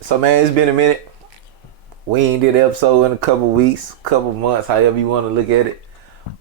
So man, it's been a minute. We ain't did an episode in a couple weeks, couple months, however you want to look at it.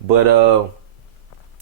But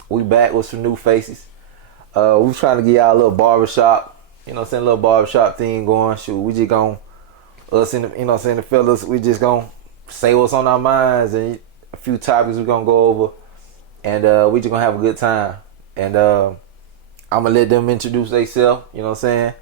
we back with some new faces. We trying to get y'all a little barbershop, you know what I'm saying, a little barbershop thing going. Shoot, we just gon' us and the, you know what I'm saying, the fellas, we just gon' say what's on our minds and a few topics we gonna go over, and we just gonna have a good time. And I'm gonna let them introduce themselves, you know what I'm saying.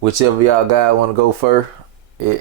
Whichever y'all guys want to go first. Yeah.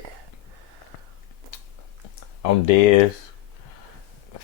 I'm Dezz.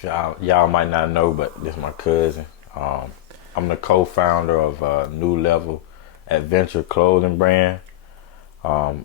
Y'all might not know, but this is my cousin. I'm the co-founder of New Level Adventure clothing brand.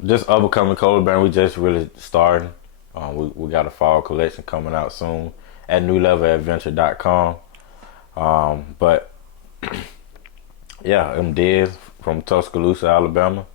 Just up-and-coming clothing brand. We just really starting. We got a fall collection coming out soon at newleveladventure.com. But yeah, I'm Dezz from Tuscaloosa, Alabama.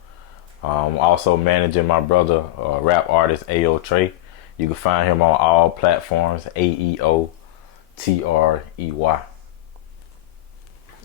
Also managing my brother, rap artist Ayo Trey. You can find him on all platforms, AEOTREY.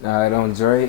Alright, I'm Dre.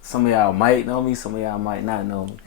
Some of y'all might know me, some of y'all might not know me.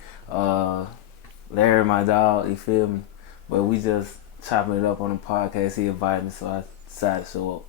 Larry, my dog, you feel me? But we just chopping it up on the podcast. He invited me, so I decided to show up.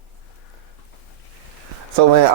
So man,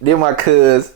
they're my cuz,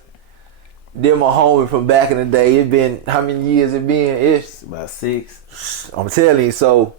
they're my homie from back in the day. It been, how many years it been? It's About 6. I'm telling you. So,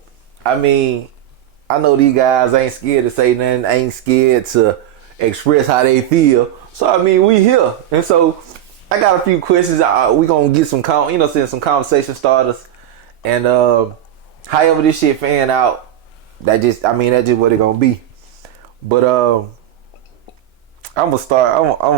I mean, I know these guys ain't scared to say nothing, ain't scared to express how they feel. So, I mean, we here. And so, I got a few questions. We gonna get some, some conversation starters. And however this shit fan out, that's just what it gonna be. But I'm gonna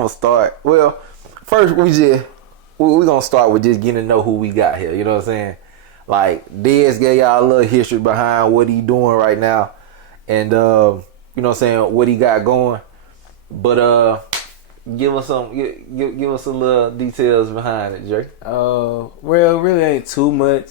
start. Well, first we gonna start with just getting to know who we got here. You know what I'm saying? Like, Dezz gave y'all a little history behind what he doing right now, and you know what I'm saying, what he got going. But give us a little details behind it, Jay. Well, really ain't too much.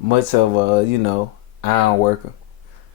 Much of a, iron worker.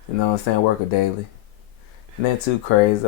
You know what I'm saying? Worker daily. Not too crazy.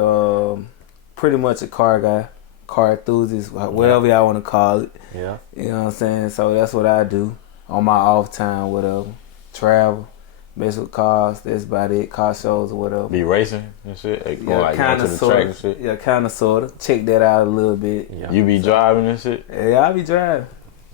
Pretty much a car guy. Car enthusiast, whatever y'all want to call it. Yeah. You know what I'm saying? So that's what I do on my off time, whatever. Travel, mess with cars. That's about it. Car shows or whatever. Be racing and shit? Like, Yeah, going to the track and shit? Yeah, kind of, sort of. Check that out a little bit. Yeah. You be driving and shit? Yeah, I be driving.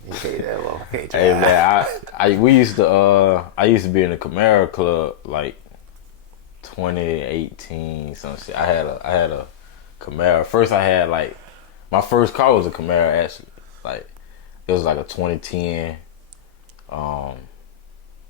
You can't that long. Hey man, I used to be in a Camaro club like 2018 some shit. I had a Camaro. First I had my first car was a Camaro actually. Like it was like a 2010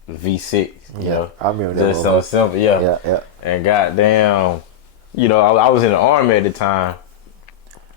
V6, you know. I remember that. Just so simple, yeah. Yeah. And goddamn, I was in the Army at the time,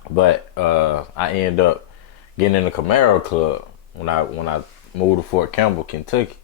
but I ended up getting in the Camaro club when I moved to Fort Campbell, Kentucky,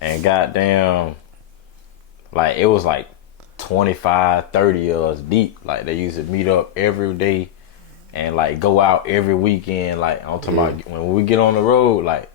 and goddamn, like it was like 25, 30 of us deep. Like they used to meet up every day and like go out every weekend. Like I'm talking about when we get on the road, like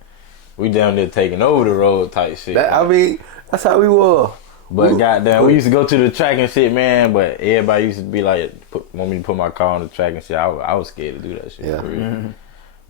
we down there taking over the road type shit. That's how we were. But goddamn, we used to go to the track and shit, man. But everybody used to be like, want me to put my car on the track and shit. I was scared to do that shit. Yeah. For real. Mm-hmm.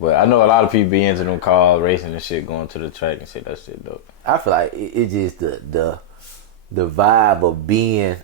But I know a lot of people be into them cars, racing and shit, going to the track and shit. That shit dope. I feel like it's just the vibe of being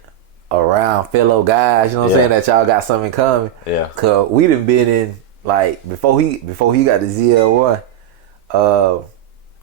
around fellow guys. You know what I'm saying? That y'all got something in common. Yeah. Cause we done been in before he got the ZL1.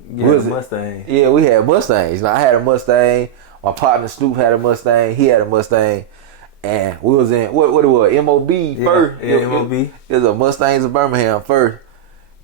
Mustang. Yeah, we had Mustangs. I had a Mustang. My partner Stoop had a Mustang. He had a Mustang. And we was in what it was, MOB first. Yeah, MOB. It was a Mustangs of Birmingham first.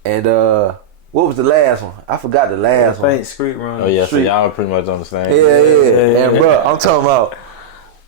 And what was the last one? I forgot the last one. I think Street Run. Oh yeah, so y'all pretty much on the same. Yeah. And bro, I'm talking about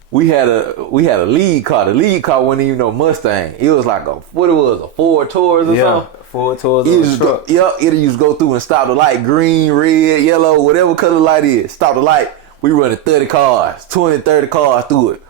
we had a lead car. The lead car wasn't even no Mustang. It was like a Ford Taurus or something. Ford Taurus on the truck. It used to go through and stop the light, green, red, yellow, whatever color the light is. Stop the light. We running 30 cars, 20, 30 cars through it.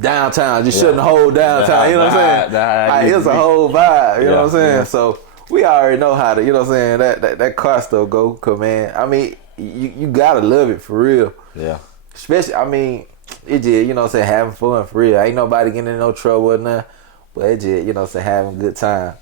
Downtown, just shutting the whole downtown, you know what I'm saying? It was a whole vibe, you know what I'm saying? Yeah. So we already know how to, you know what I'm saying, that car stuff go, cause man, I mean, you gotta love it for real. Yeah. Especially, I mean, it just, you know what I'm saying, having fun for real. Ain't nobody getting in no trouble or nothing, but it just, you know what I'm saying, having a good time.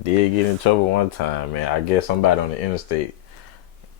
Did get in trouble one time, man. I guess somebody on the interstate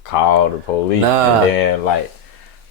called the police, Nah. and then like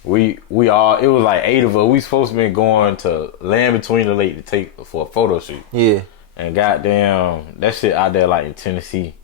we all, it was like 8 of us. We supposed to been going to Land Between the Lake to take for a photo shoot. Yeah. And goddamn, that shit out there like in Tennessee,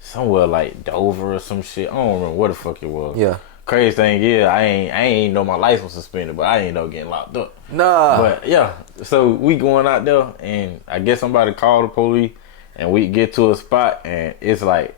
somewhere like Dover or some shit. I don't remember what the fuck it was. Yeah. Crazy thing, yeah, I ain't know my license was suspended, but I ain't know getting locked up. Nah. But yeah, so we going out there, and I guess somebody called the police, and we get to a spot, and it's like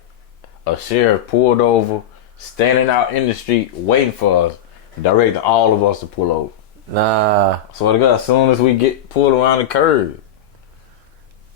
a sheriff pulled over, standing out in the street, waiting for us, directing all of us to pull over. Nah. Swear to God, as soon as we get pulled around the curb,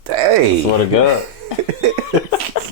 Dang. swear to God.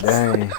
Dang.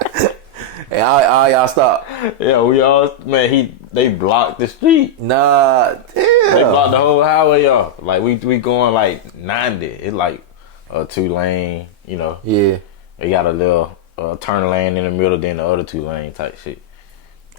And all y'all stop. Yeah, we all, man, they blocked the street. Nah. Damn. They blocked the whole highway, y'all. Like, we going like 90. It's like a 2-lane, you know. Yeah. They got a little turn lane in the middle, then the other 2-lane type shit.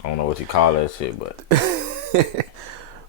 I don't know what you call that shit, but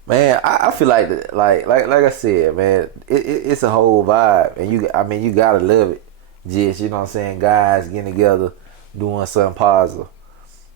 Man, I feel like I said, man, it's a whole vibe, and you gotta love it. Just, you know what I'm saying, guys getting together, doing something positive.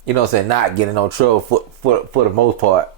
You know what I'm saying, not getting no trouble for the most part.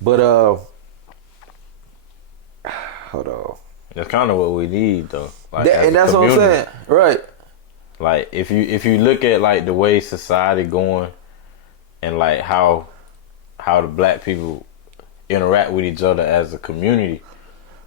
But hold on. that's kind of what we need, though. Like, And that's what I'm saying, right? Like, if you look at like the way society going, and like how the black people interact with each other as a community,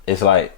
it's like,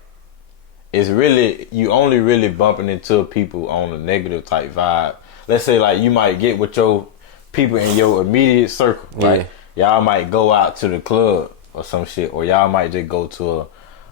it's really, you only really bumping into people on a negative type vibe. Let's say like you might get with your people in your immediate circle, right? Yeah. Y'all might go out to the club or some shit, or y'all might just go to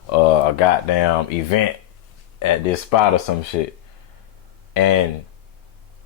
a goddamn event at this spot or some shit, and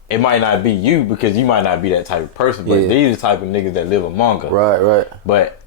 it might not be you because you might not be that type of person, but these are the type of niggas that live among us. Right. But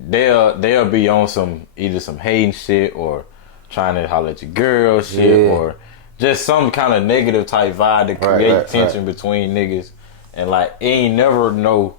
they'll be on some, either some hating shit or trying to holler at your girl shit, or just some kind of negative type vibe to create tension between niggas. And like, it ain't never know,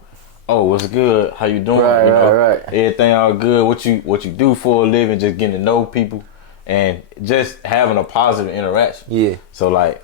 oh, what's good? How you doing? Right, you know, right. Everything all good. What you do for a living? Just getting to know people and just having a positive interaction. Yeah. So like,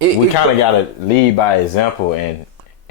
we kind of gotta lead by example and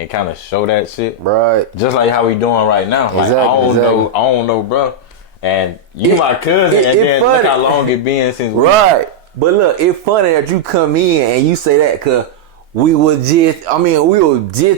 kind of show that shit. Right. Just like how we doing right now. Like, Exactly, I don't know, bro. And you my cousin, and then funny. look how long it been since Right. But look, it's funny that you come in and you say that, because we were just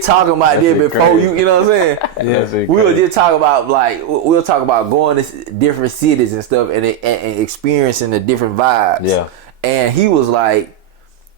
talking about this before crazy. you know what I'm saying? We were just talking about, like, we'll talk about going to different cities and stuff and experiencing the different vibes. Yeah. And he was like,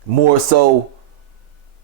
more so,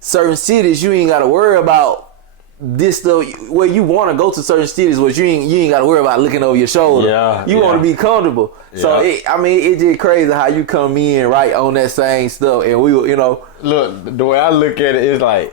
certain cities you ain't got to worry about this stuff. Where you want to go to certain cities, where you ain't got to worry about looking over your shoulder. Yeah, you want to be comfortable. Yeah. So it's just crazy how you come in right on that same stuff, and we were, you know. Look, the way I look at it is like,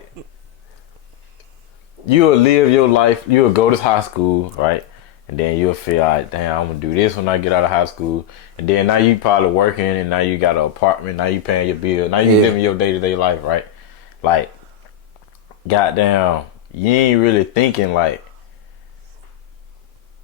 you'll live your life. You'll go to high school, right? And then you'll feel like, damn, I'm gonna do this when I get out of high school. And then now you probably working, and now you got an apartment. Now you paying your bill. Now you living your day-to-day life, right? Like, goddamn, you ain't really thinking like,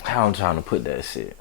how I'm trying to put that shit.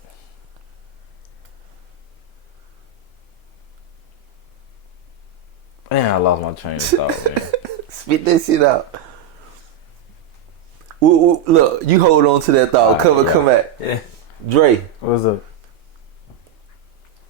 Man, I lost my train of thought, man. Spit that shit out. Look, you hold on to that thought. Come back. Yeah. Dre, What's up?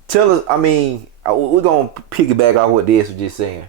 tell us. I mean, we're gonna piggyback off what Dezz was just saying.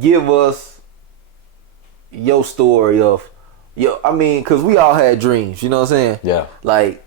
Give us your story of I mean, cause we all had dreams. You know what I'm saying? Yeah. Like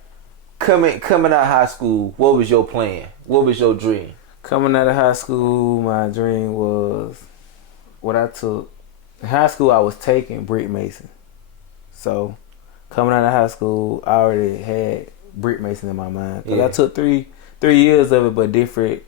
coming out of high school, what was your plan? What was your dream? Coming out of high school, my dream was what I took. In high school, I was taking brick mason. So, coming out of high school, I already had brick mason in my mind. Cause I took three years of it, but different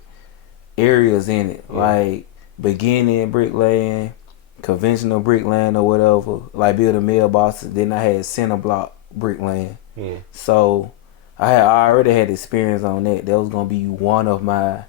areas in it, like beginning bricklaying, conventional bricklaying or whatever, like building mailboxes. Then I had center block bricklaying. Yeah. So, I already had experience on that. That was gonna be one of my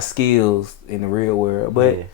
skills in the real world. But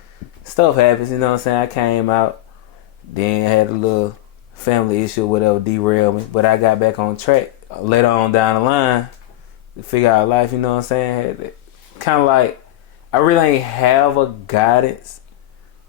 stuff happens, you know what I'm saying? I came out, then had a little family issue or whatever, derailed me. But I got back on track later on down the line to figure out life, you know what I'm saying? Kind of like, I really ain't have a guidance,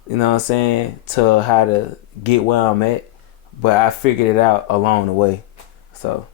you know what I'm saying, to how to get where I'm at, but I figured it out along the way. So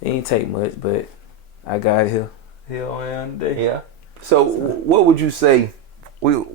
it ain't take much, but I got here I am today. Yeah. So what would you say? I'm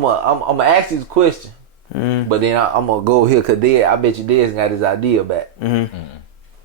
gonna ask you this question, but then I'm gonna go here because I bet you Dez got his idea back. You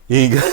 ain't got.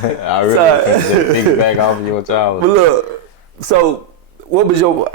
I really can't think back off of your childhood. But look, so what was your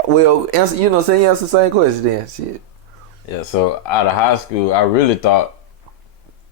answer? You know, what I'm saying, you answer the same question then. Shit. Yeah. So out of high school, I really thought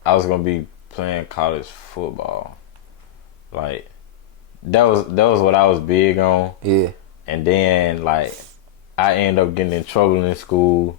I was gonna be playing college football. Like that was what I was big on. Yeah. And then like I ended up getting in trouble in school.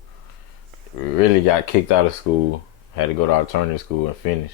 Really got kicked out of school. Had to go to alternative school and finish.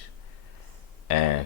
And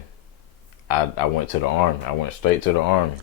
I went to the Army. I went straight to the Army.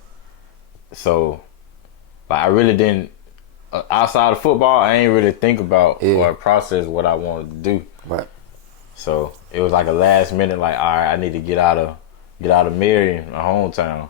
So like I really didn't outside of football, I ain't really think about or process what I wanted to do. Right. So it was like a last minute, like, all right, I need to get out of Marion, my hometown.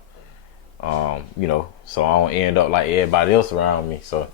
You know, so I don't end up like everybody else around me. So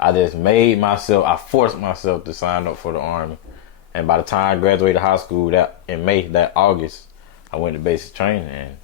I just I forced myself to sign up for the Army. And by the time I graduated high school, that August, I went to basic training, and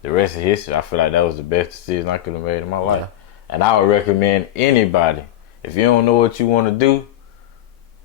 the rest of history. I feel like that was the best decision I could have made in my life. And I would recommend anybody, if you don't know what you want to do,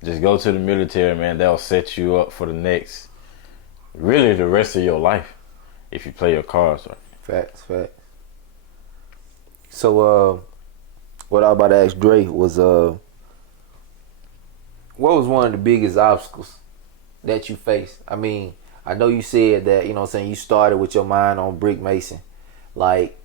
just go to the military, man. They'll set you up for the rest of your life, if you play your cards right. Facts. So, what I was about to ask Dre was, what was one of the biggest obstacles that you faced? I mean, I know you said that, you know what I'm saying, you started with your mind on brick mason. Like,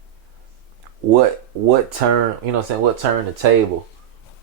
what turned, you know what I'm saying, what turned the table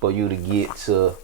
for you to get to,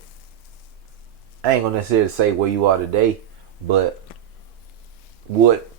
I ain't gonna necessarily say where you are today, but what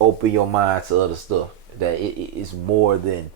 opened your mind to other stuff that it's more than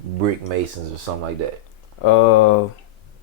brick masons or something like that?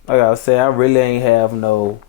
Like I said, I really ain't have no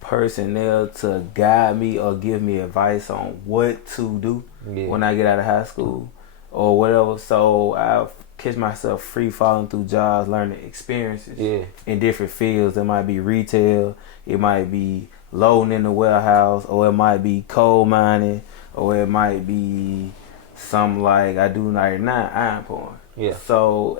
person there to guide me or give me advice on what to do when I get out of high school or whatever. So I catch myself free falling through jobs, learning experiences in different fields. It might be retail, it might be loading in the warehouse, or it might be coal mining, or it might be something like I do right now, iron pouring. So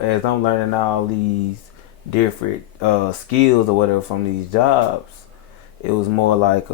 as I'm learning all these different skills or whatever from these jobs, it was more like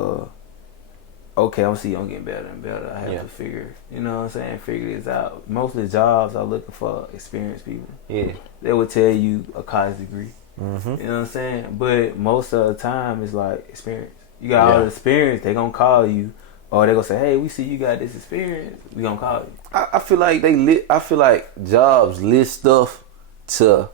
okay, I'm getting better and better. I have to figure, you know what I'm saying, figure this out. Most of the jobs are looking for experienced people. They would tell you a college degree. You know what I'm saying? But most of the time it's like experience. You got all the experience, they gonna call you, or they gonna say, hey, we see you got this experience, we gonna call you. I feel like I feel like jobs list stuff to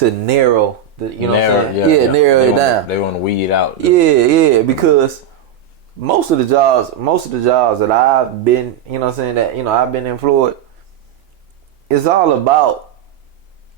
narrow the, you know what I'm saying? Narrow it down. They want to weed out. Because most of the jobs that I've been, you know what I'm saying, that, you know, I've been employed, it's all about,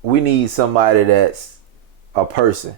we need somebody that's a person.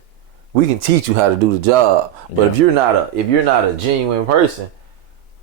We can teach you how to do the job, but if you're not a genuine person,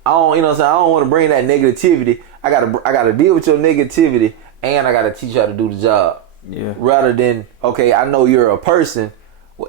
I don't, you know what I'm saying, I don't want to bring that negativity. I gotta deal with your negativity, and I gotta teach you how to do the job. Rather than, okay, I know you're a person,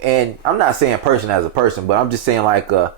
and I'm not saying person as a person, but I'm just saying like a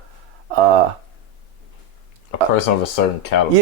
person of a certain caliber.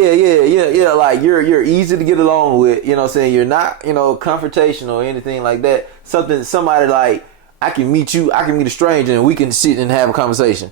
Like you're easy to get along with. You know what I'm saying? You're not, you know, confrontational or anything like that. Somebody like, I can meet a stranger and we can sit and have a conversation.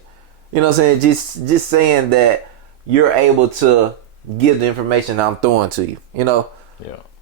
You know what I'm saying? Just saying that you're able to give the information I'm throwing to you, you know?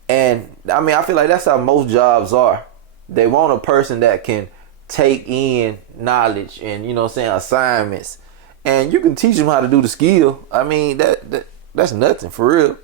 And I mean, I feel like that's how most jobs are. They want a person that can take in knowledge and, you know what I'm saying, assignments. And you can teach them how to do the skill. I mean, that's nothing for real.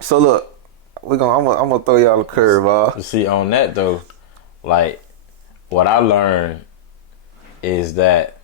So look, I'm gonna throw y'all a curveball. You see, on that though, like what I learned is that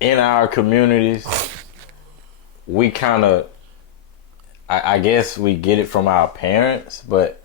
in our communities, we kind of, I guess we get it from our parents, but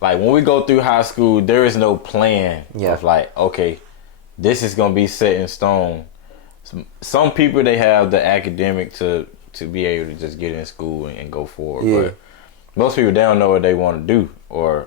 like when we go through high school, there is no plan of like, okay, this is gonna be set in stone. Some people, they have the academic to be able to just get in school and go forward. But most people, they don't know what they want to do or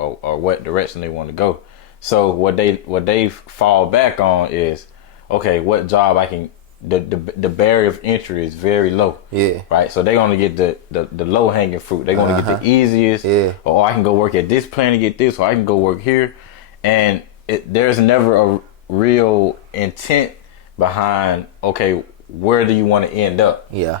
what direction they want to go. So what they fall back on is, okay, what job I can. The barrier of entry is very low. Yeah. Right. So they're gonna get the low hanging fruit. They're gonna get the easiest. Yeah. Or I can go work at this plant and get this, or I can go work here, and there's never a real intent behind. Okay, where do you want to end up? Yeah.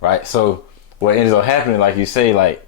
Right. So what ends up happening, like you say, like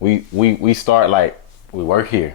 we start like we work here,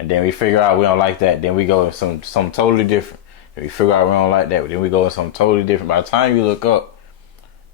and then we figure out we don't like that. Then we go some totally different. If you figure out we don't like that, then we go in something totally different. By the time you look up,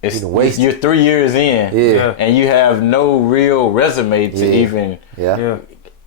you're 3 years in, and you have no real resume to even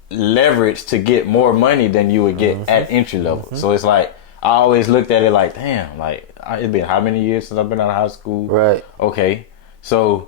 leverage to get more money than you would get at entry level. So it's like I always looked at it like, damn, like it's been how many years since I've been out of high school? Right. Okay, so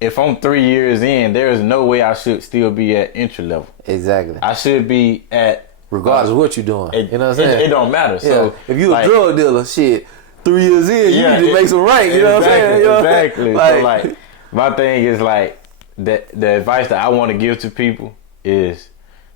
if I'm 3 years in, there is no way I should still be at entry level. Exactly. I should be at. Regardless of what you're doing. You know what I'm saying? It don't matter. So if you a drug dealer, shit, 3 years in, you need to make some rank. You know what I'm saying? Exactly. So like, my thing is like, the advice that I want to give to people is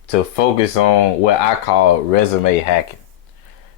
to focus on what I call resume hacking.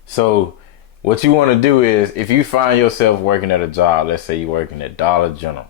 So what you want to do is, if you find yourself working at a job, let's say you're working at Dollar General,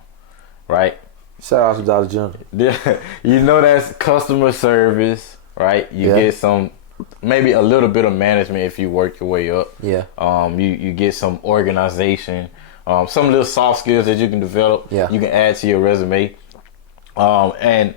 right? Shout out to Dollar General. You know that's customer service, right? You get some, maybe a little bit of management if you work your way up. Yeah. You get some organization, some little soft skills that you can develop. Yeah. You can add to your resume. And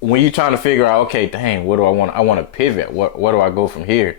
when you're trying to figure out, okay, dang, what do I want? I want to pivot. What do I go from here?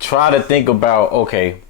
Try to think about, okay,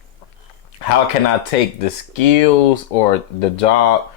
how can I take the skills or the job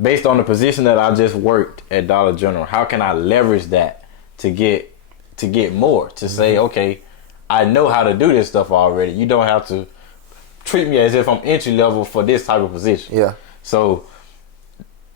based on the position that I just worked at Dollar General? How can I leverage that to get more, to say, okay, I know how to do this stuff already. You don't have to treat me as if I'm entry level for this type of position. Yeah. So,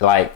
like,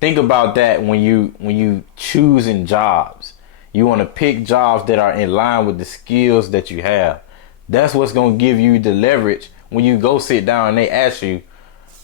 think about that when you choosing jobs. You want to pick jobs that are in line with the skills that you have. That's what's gonna give you the leverage when you go sit down and they ask you,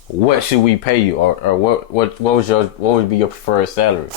what should we pay you, or what would be your preferred salary?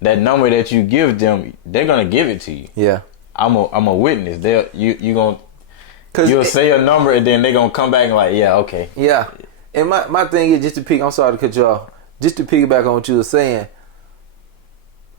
That number that you give them, they're gonna give it to you. Yeah. I'm a witness. You'll say a number and then they're gonna come back and like, yeah, okay. Yeah. And my thing is, just to pick, I'm sorry to cut you off, just to piggyback on what you were saying,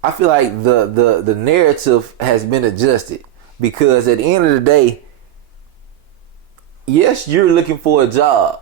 I feel like the narrative has been adjusted, because at the end of the day, yes, you're looking for a job,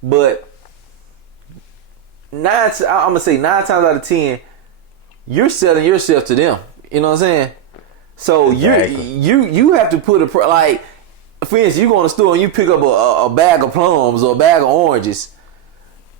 but I'm gonna say 9 times out of 10, you're selling yourself to them. You know what I'm saying? So exactly. you have to put like, for instance, you go in the store and you pick up a bag of plums or a bag of oranges.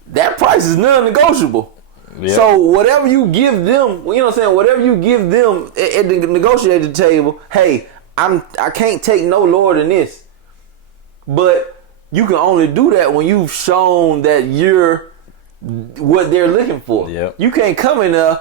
That price is non-negotiable. Yep. So whatever you give them, you know what I'm saying? Whatever you give them at the negotiating table, hey, I can't take no lower than this. But you can only do that when you've shown that you're what they're looking for. Yep. You can't come in there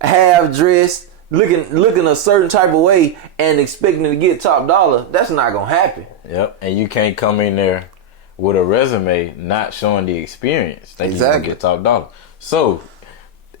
half dressed, looking a certain type of way and expecting to get top dollar. That's not gonna happen. Yep. And you can't come in there with a resume not showing the experience that you can get top dollar. So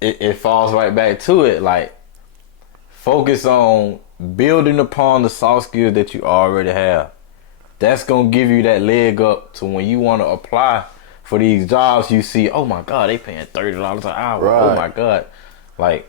it falls right back to it. Like, focus on building upon the soft skills that you already have. That's gonna give you that leg up to when you want to apply for these jobs. You see, oh my God, they paying $30 an hour. Right. Oh my God, like,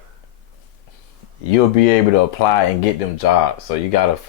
you'll be able to apply and get them jobs. So you gotta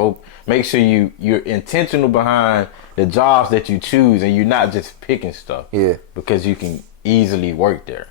make sure you're intentional behind the jobs that you choose, and you're not just picking stuff. Yeah. Because you can easily work there.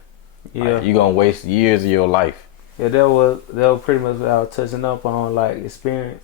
Yeah. Like, you're gonna waste years of your life. Yeah, that was pretty much what I was touching up on, like, experience,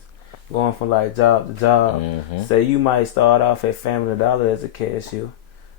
going from like job to job. Mm-hmm. Say you might start off at Family Dollar as a cashier,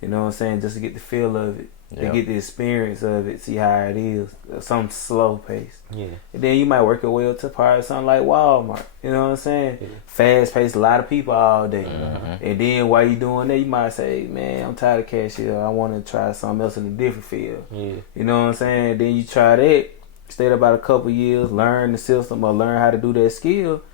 you know what I'm saying, just to get the feel of it, to get the experience of it, see how it is, some slow pace. Yeah. And then you might work your way up to probably something like Walmart, you know what I'm saying, fast paced, a lot of people all day. Mm-hmm. And then while you doing that, you might say, man, I'm tired of cashier, I want to try something else in a different field. Yeah. You know what I'm saying? Then you try that, stay there about a couple years, learn the system or learn how to do that skill.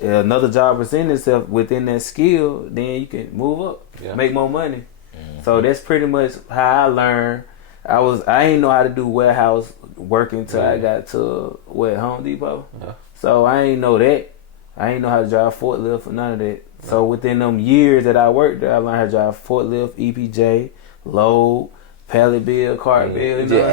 Another job presents itself within that skill, then you can move up, make more money. Mm-hmm. So that's pretty much how I learned. I ain't know how to do warehouse working till I got to Home Depot. Yeah. So I ain't know that. I ain't know how to drive forklift or none of that. So within them years that I worked there, I learned how to drive forklift, EPJ, load, pallet bill, cart bill. You know what I'm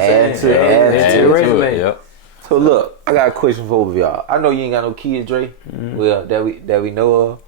saying? Add to the resume. Yep. So look, I got a question for both of y'all. I know you ain't got no kids, Dre. Well, that we know of.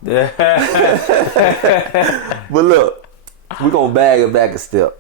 But look, we gonna bag it back a step.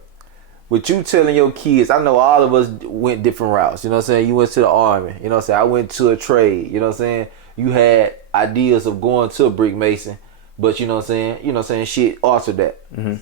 With you telling your kids, I know all of us went different routes. You know what I'm saying? You went to the Army. You know what I'm saying? I went to a trade. You know what I'm saying? You had ideas of going to a brick mason, but you know what I'm saying? You know what I'm saying? Shit altered that. Mm-hmm.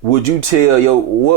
What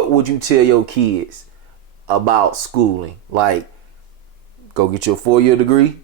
would you tell your kids about schooling? Like, go get you a 4-year degree,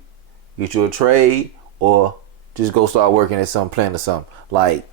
get you a trade, or just go start working at some plant or something. Like,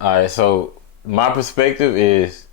All right, so my perspective is,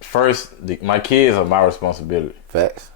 first, my kids are my responsibility. facts.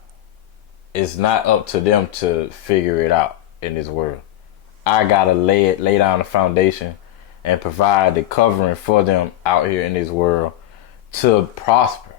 It's not up to them to figure it out in this world. I gotta lay down the foundation and provide the covering for them out here in this world to prosper,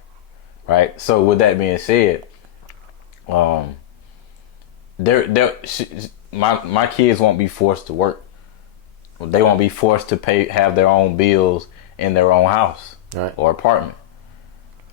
right? So with that being said, my kids won't be forced to work. They won't be forced to have their own bills in their own house, right, or apartment.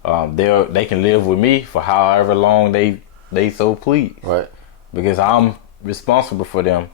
They can live with me for however long they so please, right, because I'm responsible for them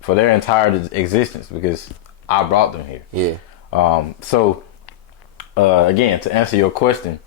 for their entire existence, because I brought them here. Yeah. So again, to answer your question,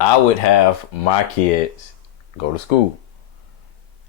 I would have my kids go to school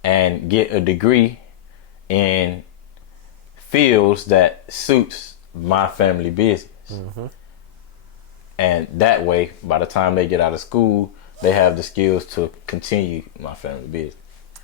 and get a degree in fields that suits my family business. Mm-hmm. And that way, by the time they get out of school, they have the skills to continue my family business.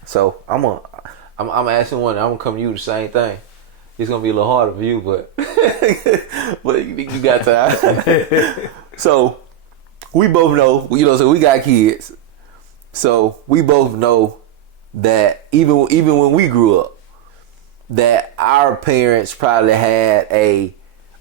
So I'm asking one. I'm gonna come to you the same thing. It's gonna be a little harder for you, but but you got time. So we both know, you know, so we got kids. So we both know that even when we grew up, that our parents probably had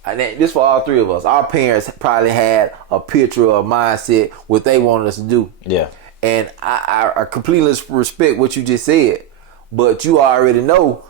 this for all three of us. Our parents probably had a picture or a mindset what they wanted us to do. Yeah. And I completely respect what you just said, but you already know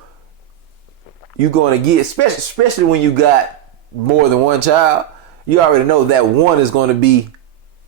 you're going to get, especially when you got more than one child, you already know that one is going to be,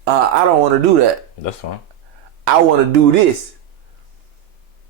I don't want to do that. That's fine. I want to do this.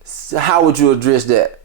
So how would you address that?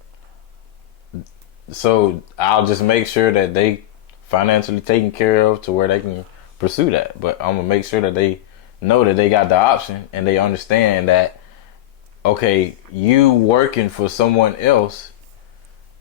So I'll just make sure that they financially taken care of to where they can pursue that. But I'm going to make sure that they know that they got the option and they understand that, okay, you working for someone else,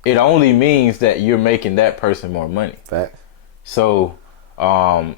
it only means that you're making that person more money. Facts. So I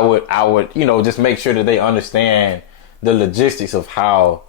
would, you know, just make sure that they understand the logistics of how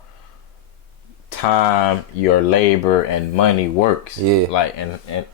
time, your labor, and money works. Yeah. Like, and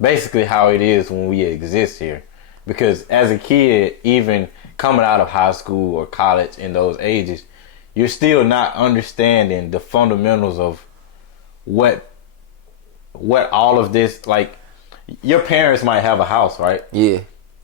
basically how it is when we exist here. Because as a kid, even coming out of high school or college in those ages, you're still not understanding the fundamentals of what all of this, like, your parents might have a house, right? Yeah.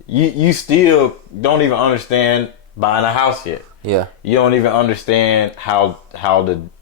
You still don't even understand buying a house yet. Yeah. You don't even understand how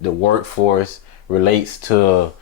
the workforce relates to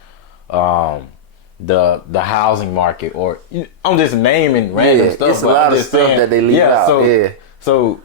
the housing market, or I'm just naming random stuff. It's a lot of stuff that they leave out. So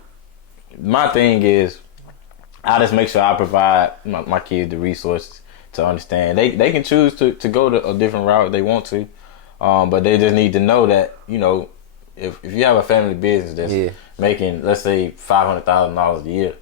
my thing is, I just make sure I provide my kids the resources to understand. They can choose to go to a different route if they want to, but they just need to know that, you know, if you have a family business that's making, let's say, $500,000 a year,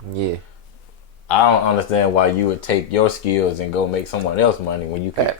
I don't understand why you would take your skills and go make someone else money when you can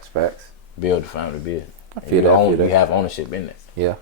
build a family business. You have ownership in it. Yeah.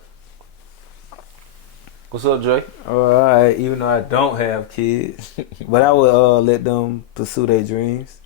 What's up, Dre? All right, even though I don't have kids, but I would let them pursue their dreams.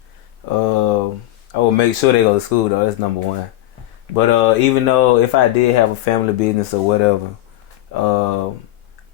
I would make sure they go to school though. That's number one. But even though if I did have a family business or whatever, I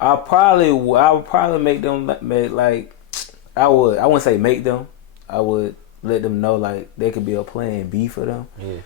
would probably make them I wouldn't say make them. I would let them know like there could be a plan B for them. Yeah.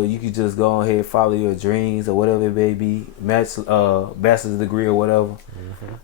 You could just go ahead, follow your dreams or whatever it may be, bachelor's degree or whatever.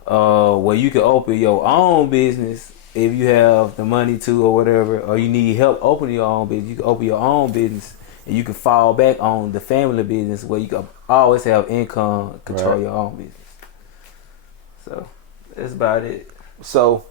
Mm-hmm. Where you can open your own business if you have the money to or whatever, or you need help opening your own business, you can open your own business, and you can fall back on the family business where you can always have income, control your own business. So that's about it. So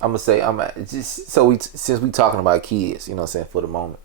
I'm gonna say since we talking about kids, you know what I'm saying, for the moment.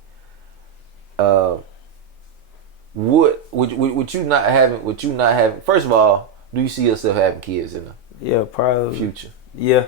Would you not having first of all, do you see yourself having kids in the probably future? Yeah.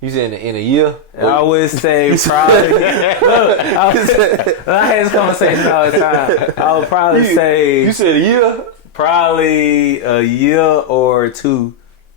You said in a year? I would say probably. Look, I had this conversation all the time. I would probably say. You said a year? Probably a year or two.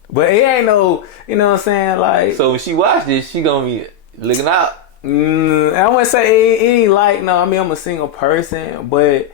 But it ain't no, you know what I'm saying? Like. So when she watch this, she gonna be looking out. I wouldn't say it ain't like, no, I mean, I'm a single person, but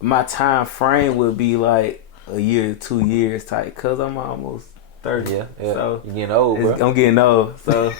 my time frame would be like a year, 2 years type, because I'm almost 30. Yeah. So you're getting old, bro. I'm getting old, so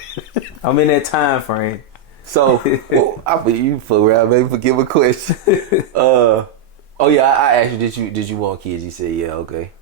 I'm in that time frame. So, I bet you fuck around, maybe forgive a question. I asked you, did you want kids? You said, yeah, okay.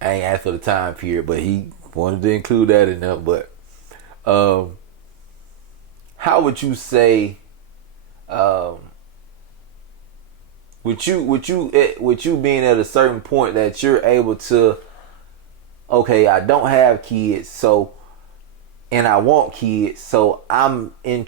I ain't asked for the time period, but he wanted to include that in there. But, how would you say, with you being at a certain point that you're able to, okay, I don't have kids, so, and I want kids, so I'm in.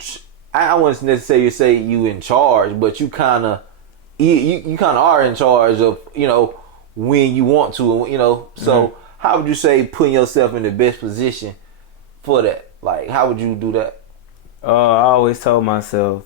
I wouldn't necessarily say you in charge, but you kind of, you kind of are in charge of, when you want to, So how would you say putting yourself in the best position for that? Like, how would you do that? I always told myself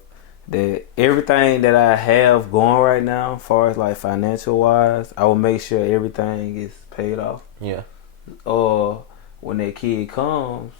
that everything that I have going right now, as far as like financial wise, I will make sure everything is paid off. Yeah. Or when that kid comes,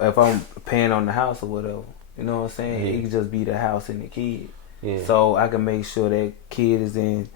if I'm paying on the house or whatever, you know what I'm saying? Yeah. It can just be the house and the kid. Yeah. So I can make sure that kid is in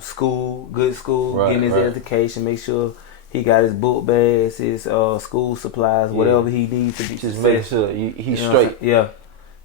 school, good school, Right, getting his right. education, make sure he got his book bags, his school supplies, whatever he needs to be. Just make sure he's You know straight. Yeah.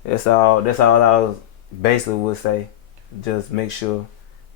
That's all I was basically would say. Just make sure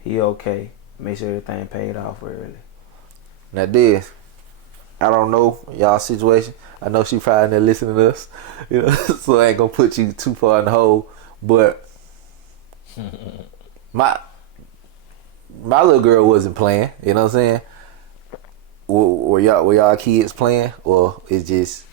he okay. Make sure everything paid off early. Now, Dezz, I don't know y'all situation. I know she probably not listening to us, so I ain't gonna put you too far in the hole. But my little girl wasn't playing. You know what I'm saying? Were y'all kids playing, or it's just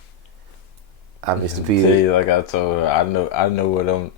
I'm just a Tell you, like I told her, I know what I'm.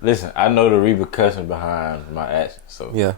Listen, I know the repercussion behind my actions. So yeah,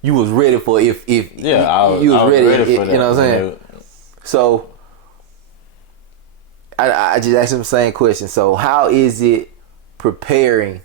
you was ready for if yeah, I was ready for that. You know what I'm saying? So I just asked him the same question. So how is it preparing?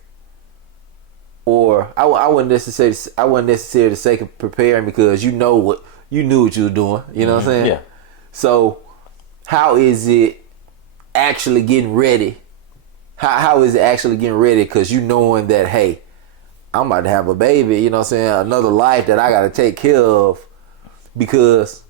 Or I wouldn't necessarily say preparing, because you knew what you were doing. You know what I'm saying? Yeah. So how is it actually getting ready? How is it actually getting ready? Because you knowing that, hey, I'm about to have a baby. You know what I'm saying? Another life that I got to take care of. Because,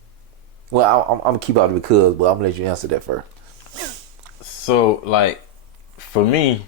well, I'm gonna keep out the because, but I'm gonna let you answer that first. So, like, for me,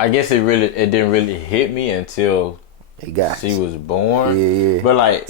I guess it didn't really hit me until she was born. Yeah. But like,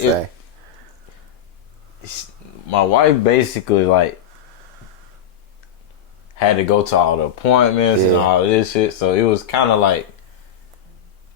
my wife basically like had to go to all the appointments and all this shit. So it was kind of like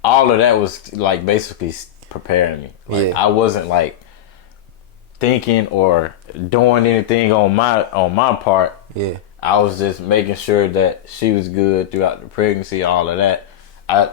all of that was like basically preparing me. Like, I wasn't like thinking or doing anything on my part. Yeah. I was just making sure that she was good throughout the pregnancy, all of that. I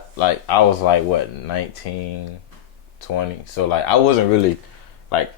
was like, what, 19, 20? So like I wasn't really like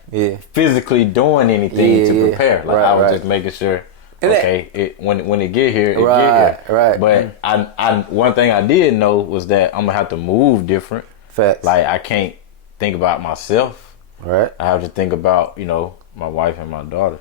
physically doing anything to prepare. Like I was just making sure, okay, when it get here, it get here. Right. But I one thing I did know was that I'm gonna have to move different. Facts. Like I can't think about myself. Right. I have to think about, my wife and my daughter.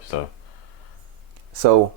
So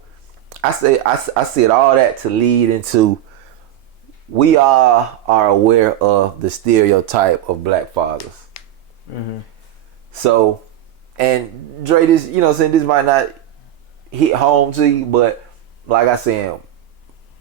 I said all that to lead into, we all are aware of the stereotype of black fathers. Mm-hmm. So, and Dre, this, this might not hit home to you, but like I said,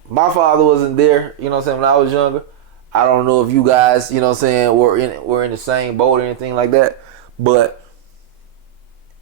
my father wasn't there, when I was younger. I don't know if you guys, were in the same boat or anything like that, but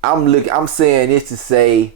I'm saying this to say,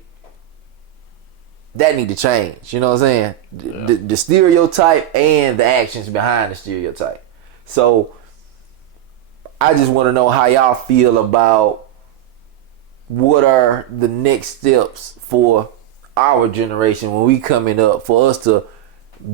that need to change. You know what I'm saying? The stereotype and the actions behind the stereotype. So I just want to know how y'all feel about what are the next steps for our generation when we coming up, for us to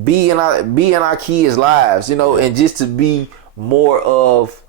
be in our kids' lives, you know, and just to be more of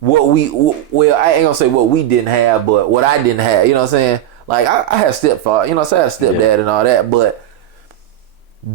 what I ain't gonna say what we didn't have, but what I didn't have. You know what I'm saying? Like I had stepfather, you know what I'm saying? I had stepdad and all that, but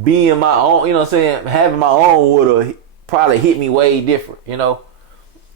being my own, you know what I'm saying? Having my own would have probably hit me way different, you know?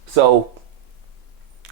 So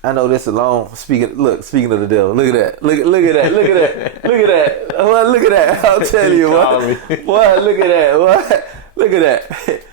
I know this alone. Speaking of the devil, look at that. Look at that. Look at that. Look at that. Well, look at that. I'll tell you what. What? Look at that. What? Look at that.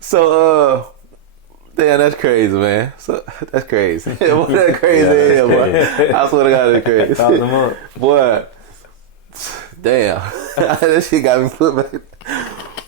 So damn, that's crazy, man. So that's crazy. Boy, that's crazy hell, boy. I swear to God, that's crazy. Call them up. Boy, damn. That shit got me put back.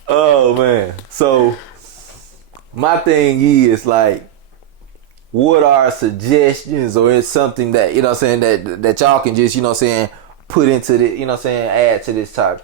Oh man. So my thing is like, what are suggestions, or is something that, you know what I'm saying, that y'all can just, you know what I'm saying, put into the, you know what I'm saying, add to this topic?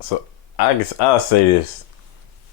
So I guess I'll say this,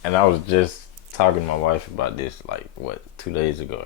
and I was just talking to my wife about this like 2 days ago.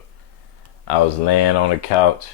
I was laying on the couch.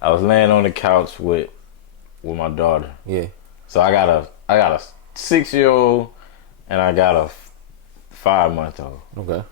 With my daughter. Yeah. So I got a 6-year-old and I got a 5-month-old. Okay.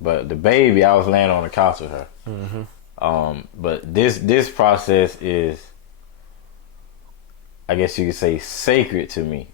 But the baby, I was laying on the couch with her. Mm-hmm. But this process is, I guess you could say, sacred to me.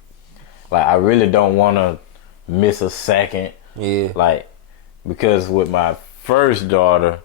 Like, I really don't want to miss a second. Yeah. Like, because with my first daughter,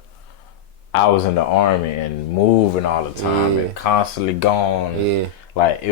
I was in the army and moving all the time and constantly gone. Yeah. Like,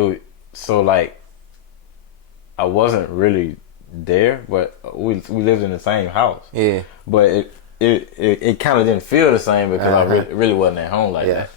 I wasn't really there, but we lived in the same house. Yeah. But it kind of didn't feel the same because I really wasn't at home like that.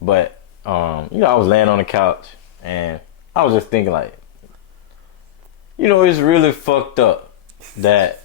But you know, I was laying on the couch and I was just thinking like, you know, it's really fucked up that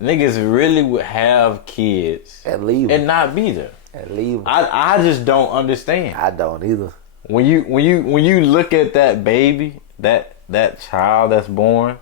niggas really would have kids and not be there. And leave. I just don't understand. I don't either. When you look at that baby, that child that's born,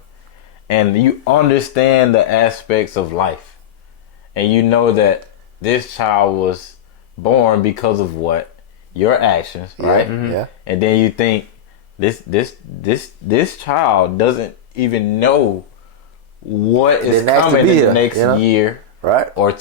and you understand the aspects of life, and you know that this child was born because of what? Your actions, right? Mm-hmm. Yeah. And then you think this child doesn't even know what is coming in the next year, right? Or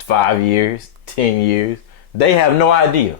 5 years, 10 years. They have no idea.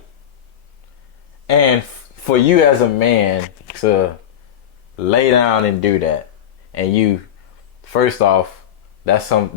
And for you as a man to lay down and do that, and you, first off, that's some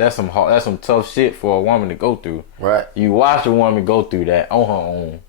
tough shit for a woman to go through. Right. You watch a woman go through that on her own,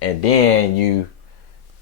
and then you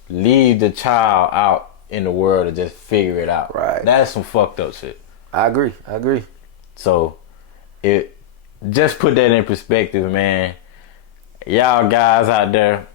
leave the child out in the world to just figure it out. Right. That's some fucked up shit. I agree. So, it just put that in perspective, man. Y'all guys out there,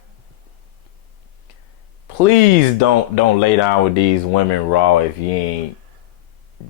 please don't lay down with these women raw if you ain't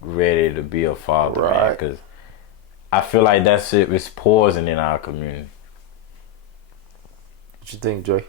ready to be a father, man. Because I feel like that shit is poison in our community. What you think, Dre?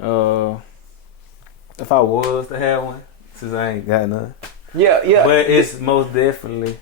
If I was to have one, since I ain't got none. Yeah. But it's most definitely,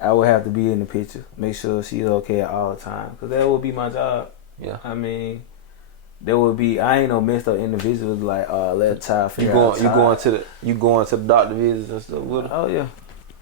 I would have to be in the picture. Make sure she's okay at all the time. Because that would be my job. Yeah. I mean, there would be, I ain't no messed up individuals like, let a child figure out. You going to the doctor visits and stuff with her? Oh, yeah.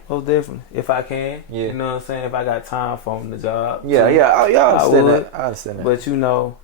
Most definitely. If I can. Yeah. You know what I'm saying? If I got time from the job. Yeah. I understand would. that. I understand that. But you know,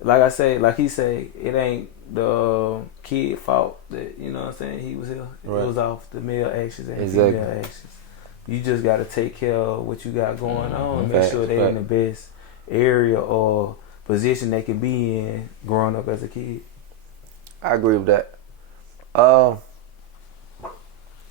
like I say, like he say, it ain't the kid fault that, you know what I'm saying, he was here. Right. It was off the male actions and Exactly. female actions. You just got to take care of what you got going on and Facts, make sure they're in the best area or position they can be in growing up as a kid. I agree with that.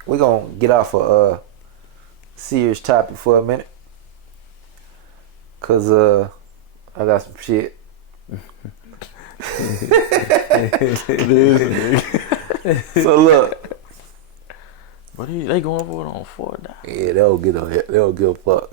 We're gonna get off a serious topic for a minute, cause I got some shit. So look, What are they going for it on 4 now? yeah, they don't give a fuck.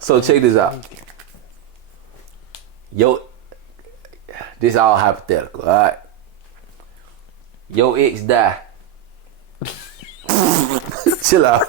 So check this out. Yo, this all hypothetical, all right? Your ex die. Chill out.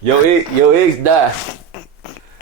Your ex die.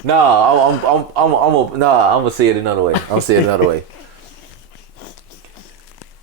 Nah, I'm gonna say it another way. I'm gonna say it another way.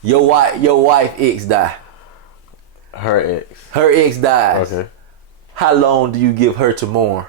Your wife ex die. Her ex dies. Okay. How long do you give her to mourn?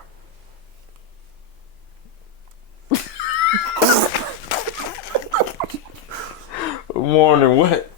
Mourning what?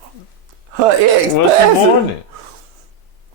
Her ex. What's the mourning?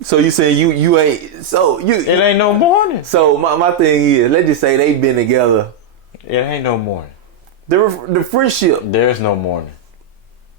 So you saying you ain't so you It ain't no mourning. So my thing is, let's just say they've been together. It ain't no mourning. The friendship. There's no mourning.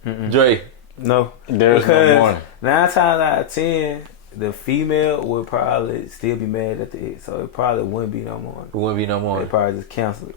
Dre. No. There's no mourning. 9 times out of 10, the female would probably still be mad at the ex, so it probably wouldn't be no mourning. It wouldn't be no more. They probably just cancel it.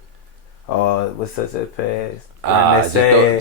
Or what's such a past.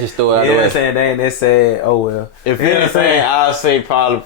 Just throw it out the way. You know what I'm saying? They ain't that sad. Oh well. If You know what I'm anything, saying? I'll say probably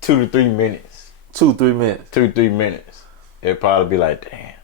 2 to 3 minutes. 2-3 minutes. 2 to 3 minutes. It'd probably be like, damn,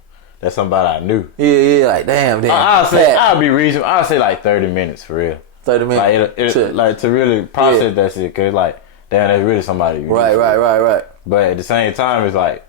that's somebody I knew. Yeah, like damn. I'll be reasonable. I'll say like 30 minutes for real. 30 minutes. Like to really process that shit, cause like, damn, that's really somebody. Right. But at the same time, it's like,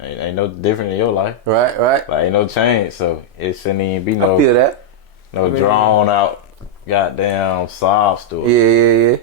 ain't no different in your life. Right. Like, ain't no change, so it shouldn't even be I feel that. no drawn out, goddamn sob story. Yeah.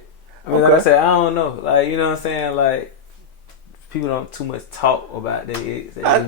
I mean, like I said, I don't know. Like, you know what I'm saying? Like, people don't too much talk about their ex. I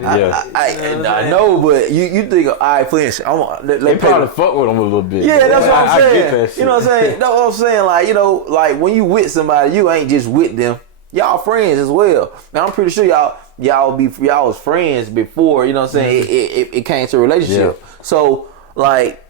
know, but you think of, all right, for instance, They probably fuck with them a little bit. Yeah, that's what I'm saying. I get that shit. You know what I'm saying? That's what I'm saying. Like, you know, like when you with somebody, you ain't just with them. Y'all friends as well. Now I'm pretty sure y'all was friends before, you know what I'm saying, it came to a relationship. Yeah. So like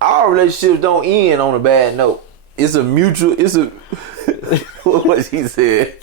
our relationships don't end on a bad note. It's a what he said.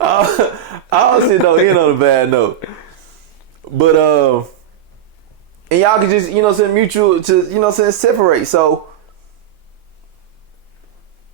I don't don't end on a bad note. But and y'all can just, you know what I'm saying, mutual to, you know what I'm saying, separate. So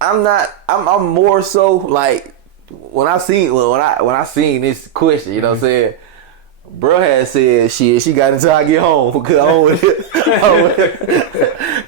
I'm more so like when I seen this question, you know what I'm saying, bro had said she got until I get home because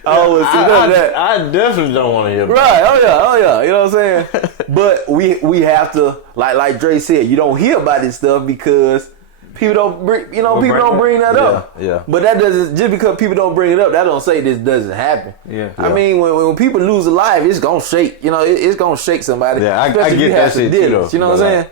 I definitely don't want to hear that. Right, oh yeah, you know what I'm saying? But we have to, like Dre said, you don't hear about this stuff because people don't bring that up. Yeah. But that doesn't, just because people don't bring it up, that don't say this doesn't happen. Yeah. I mean, when people lose a life, it's gonna shake. You know, it's gonna shake somebody. Yeah, I Especially if get you that have shit to too, though. you know what I'm saying?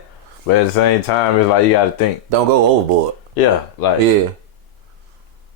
But at the same time, it's like you got to think. Don't go overboard. Yeah, like Yeah.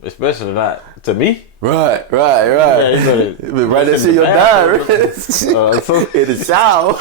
especially not to me. Right. Yeah, you better Right what's there in in your the diary. bathroom. In the shower.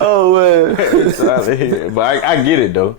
Oh man. But I get it though.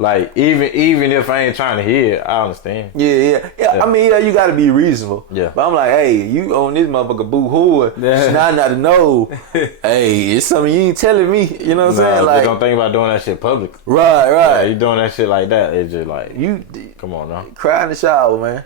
Like even if I ain't trying to hear it, I understand. Yeah. I mean, you got to be reasonable. Yeah. But I'm like, hey, you own this motherfucker boo-hoo. Yeah. Not to know. Hey, it's something you ain't telling me. You know what I'm saying? Like, don't think about doing that shit public. right. Yeah, you doing that shit like that, it's just like, You come on now. cry in the shower, man.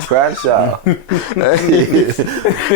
Cry in the shower.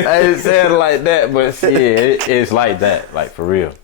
I ain't saying it like that, but yeah, it's like that, like for real.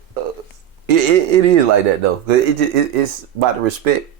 It is like that though. It's about the respect.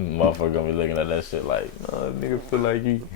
Motherfucker gonna be looking at that shit like, nigga feel like you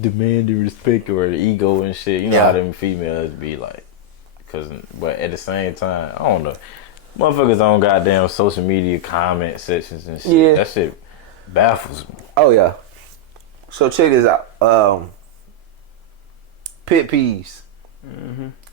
demanding respect or the ego and shit. You know how them females be like. But at the same time, I don't know. Motherfuckers on goddamn social media comment sections and shit. Yeah. That shit baffles me. Oh yeah. So check this out. Pet peeves.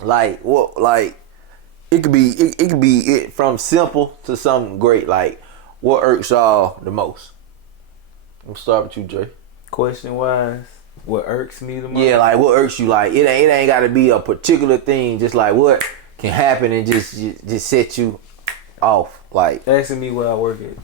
Like what? Like it could be it from simple to something great. Like what irks y'all the most? I'm gonna start with you, Dre. Question wise, what irks me the most? Yeah, like what irks you? Like it ain't got to be a particular thing. Just like what can happen and just set you off. Like Asking me where I work at.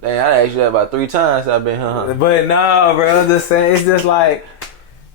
Dang, I asked you that about 3 times. I've been here. But no, bro, I'm just saying, it's just like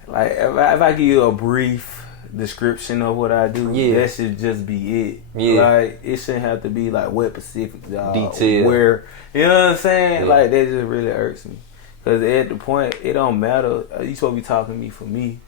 if I give you a brief description of what I do, that should just be it. Yeah. Like it shouldn't have to be like what specific job, Detail. where, you know what I'm saying? Yeah. Like that just really irks me. Cause at the point, it don't matter. You supposed to be talking to me for me,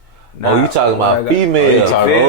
Oh, you talking about female? Okay.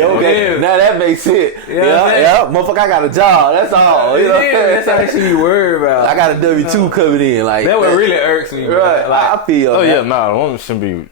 Yeah. Now that makes sense. Yeah. Motherfucker, I got a job. That's all. You know? That's all she be worried about. I got a W-2 coming in. Like that what really irks me. Right. Like, I feel. Oh that. yeah, nah, the woman shouldn't be.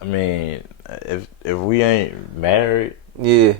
I mean, if we ain't married, Yeah.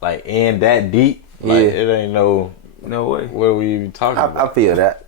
like in that deep, like it ain't no way. What are we even talking about? I feel that.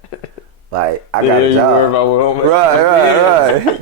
Like I got a you job. worry about what I'm Right.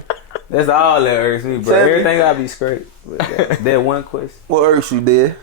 That's all that irks me, bro. Everything gotta be straight. But that one question. What irks you, did?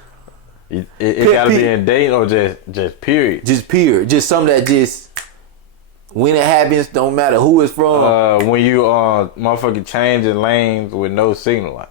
It gotta be in dating or just period. Just period. Just something that just when it happens, don't matter who it's from. When you motherfucking changing lanes with no signal light.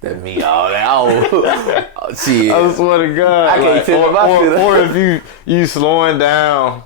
That me all that. Oh shit. I swear to God. I can't tell if I feel or if you slowing down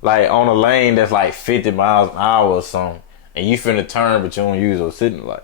like on a lane that's like 50 miles an hour or something, and you finna turn but you don't use your signal light.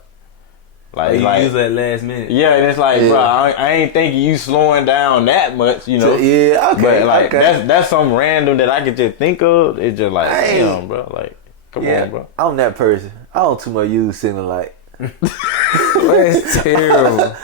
Like you use that last minute. Yeah, and it's like, bro, I ain't thinking you slowing down that much, you know. Yeah, okay. But like that's something random that I could just think of. It's just like, damn, bro. Like, come on, bro. I'm that person. I don't too much use signal light. That's terrible.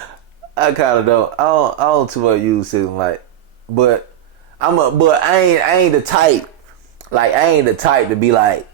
I kind of don't. I don't too much use signal light. But I ain't the type. Like I ain't the type to be like,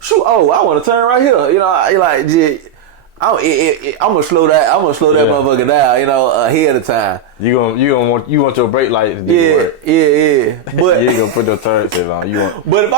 shoot. Oh, I want to turn right here. You know, I like just. I'm gonna slow that. I'm gonna slow that motherfucker down. You know, ahead of time. You want your brake light to do work. Yeah. But you ain't gonna put your turn signal on. But if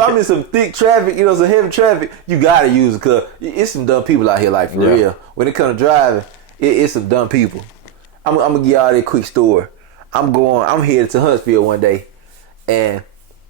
I'm in some thick traffic, you know, some heavy traffic, you gotta use it because it's some dumb people out here. Like for real, when it comes to driving, it's some dumb people. I'm gonna give y'all a quick story. I'm headed to Huntsville one day, and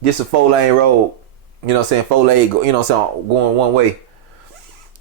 just a 4-lane road. You know what I'm saying? 4-lane. You know what I'm saying? Going one way,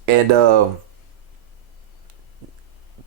and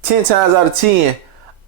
10 times out of 10,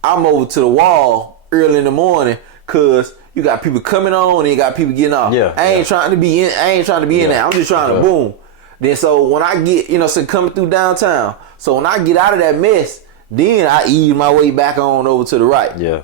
I'm over to the wall early in the morning because you got people coming on and you got people getting off. Yeah, I ain't trying to be in there. I'm just trying to boom. Then so when I get, you know, so coming through downtown, so when I get out of that mess, then I ease my way back on over to the right. Yeah.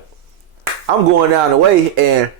I'm going down the way and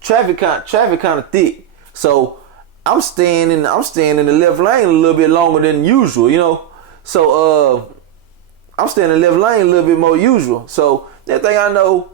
traffic kind of thick. So I'm staying in the left lane a little bit longer than usual, you know. So I'm staying in the left lane a little bit more usual. So that thing I know,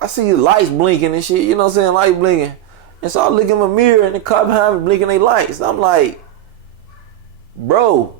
I see the lights blinking and shit, you know what I'm saying? Light blinking. And so I look in my mirror and the car behind me blinking their lights. And I'm like, bro,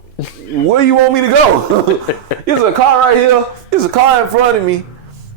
where you want me to go? There's a car right here. There's a car in front of me.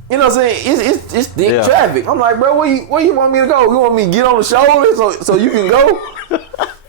You know what I'm saying? It's thick traffic. I'm like, bro, where you want me to go? You want me to get on the shoulder so you can go?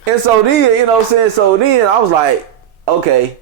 And so then, you know what I'm saying? So then I was like, okay.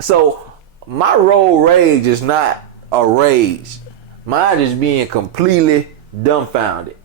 So my road rage is not a rage. Mine is being completely dumbfounded.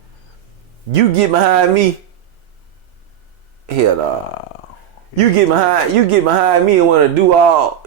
You get behind me, hell nah. You get behind me and want to do all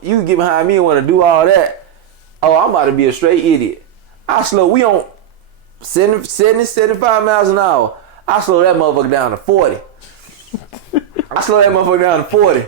that. Oh, I'm about to be a straight idiot. We on 75 miles an hour. I slow that motherfucker down to 40.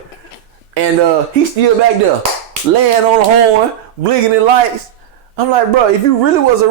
And he's still back there, laying on the horn, blinking the lights. I'm like, bro, if you really was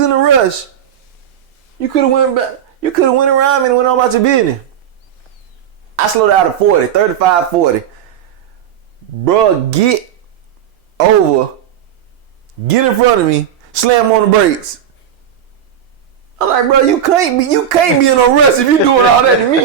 in a rush, you could have went back. You could have went around me and went on about your business. I slowed down to 40, 35, 40. Bro, get over, get in front of me, slam on the brakes. I'm like, bro, you can't be in no rush if you doing all that to me.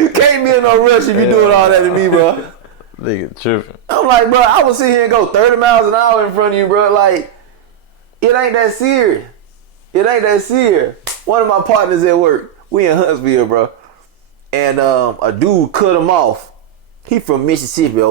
You can't be in no rush if you doing all that to me, bro. Nigga tripping. I'm like, bro, I would sit here and go 30 miles an hour in front of you, bro. Like, it ain't that serious. One of my partners at work, we in Huntsville, bro. And a dude cut him off. He from Mississippi.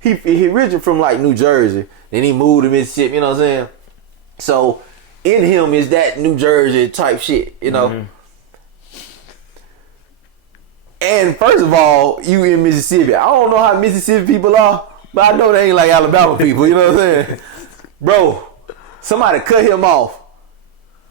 He originally from like New Jersey. Then he moved to Mississippi, you know what I'm saying? So in him is that New Jersey type shit, you know? Mm-hmm. And first of all, you in Mississippi. I don't know how Mississippi people are, but I know they ain't like Alabama people, you know what I'm saying? Bro, somebody cut him off.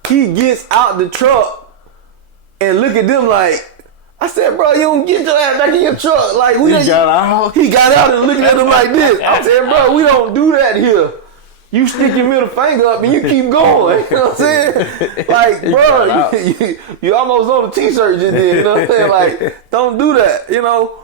He gets out the truck and look at them like, I said, bro, you don't get your ass back in your truck. Like He got out and looking at him like this. I said, bro, we don't do that here. You stick your middle finger up and you keep going. You know what I'm saying? Like, bro, you almost on a t-shirt just did. You know what I'm saying? Like, don't do that, you know?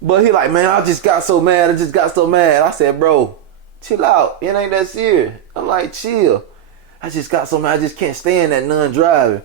But he like, man, I just got so mad. I said, bro, chill out. It ain't that serious. I'm like, chill. I just got so mad. I just can't stand that non-driving.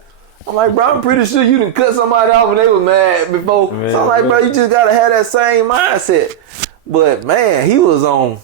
I'm like, bro, I'm pretty sure you done cut somebody off when they were mad before. Man, so I'm like, bro, you just gotta have that same mindset. But man, he was on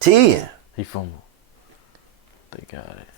10. He fumbled. They got it.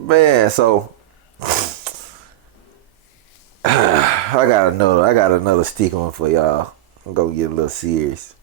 Man, so I got another stick on for y'all. I'm gonna get a little serious.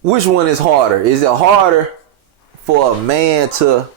Which one is harder? Is it harder for a man to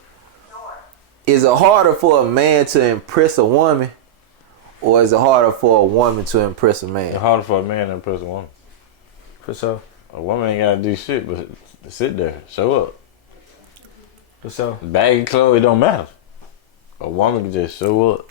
impress a woman, or is it harder for a woman to impress a man? It's harder for a man to impress a woman. For sure. A woman ain't gotta do shit but sit there, show up. For sure. Baggy clothes, it don't matter. A woman can just show up.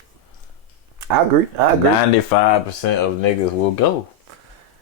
I agree. 95% of niggas will go.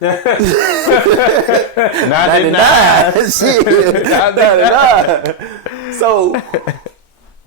99. 99. Shit. 99. So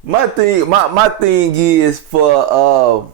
my thing is for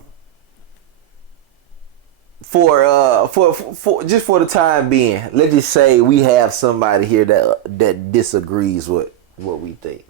just for the time being, let's just say we have somebody here that disagrees with what we think.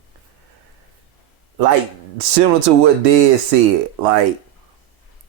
Like similar to what Dezz said, like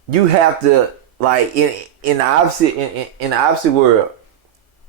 you have to, like in the opposite world,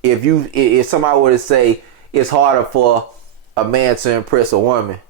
if somebody were to say it's harder for a man to impress a woman,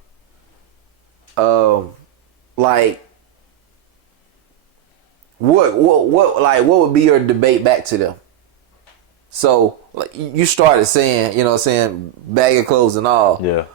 like what would be your debate back to them? So like you started saying, you know what I'm saying, bag of clothes and all. Yeah.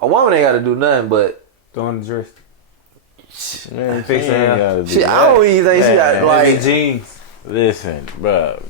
A woman ain't gotta do nothing but Throw on the dress. Man, Fix she her ain't hair. gotta do shit, that. I don't even think she got like jeans. Listen, bruh.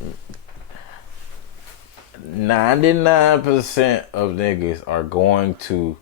99% of niggas are going to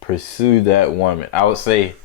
pursue that woman. I would say,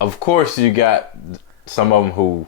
of course, you got some of them who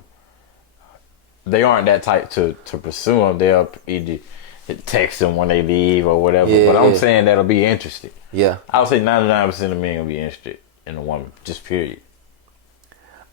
they aren't that type to pursue them. They'll either text them when they leave or whatever. Yeah, but I'm yeah. saying that'll be interested. Yeah. I would say 99% of men will be interested in a woman. Just period.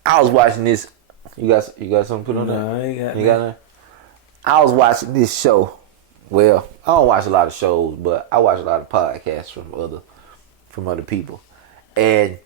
I was watching this. You got something to put on there? No, I ain't got You got nothing? I was watching this show. Well, I don't watch a lot of shows, but I watch a lot of podcasts from other people. And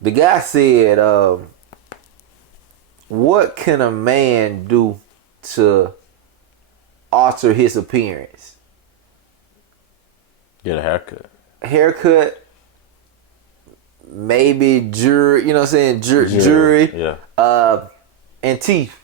the guy said, what can a man do to alter his appearance? Get a haircut. Haircut, maybe jewelry, you know what I'm saying? Jewelry. Yeah. And teeth.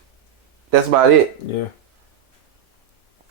That's about it. Yeah.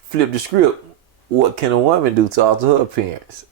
Flip the script. What can a woman do to alter her appearance?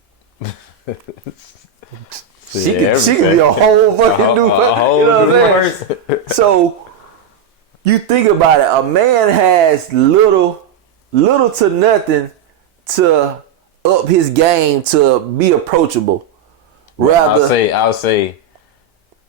She can be a whole fucking new person. You know what I'm saying? So you think about it, a man has little to nothing to up his game to be approachable. Rather, I'll say,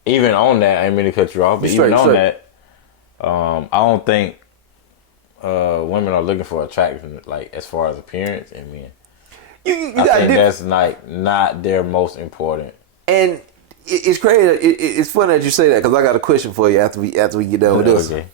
even on that, I didn't mean to cut you off, but even on that, I don't think women are looking for attraction, like as far as appearance and men. I think that's like not their most important. And it's crazy. It's funny that you say that because I got a question for you after we get done with this. Okay.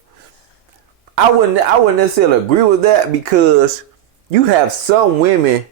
I wouldn't necessarily agree with that because you have some women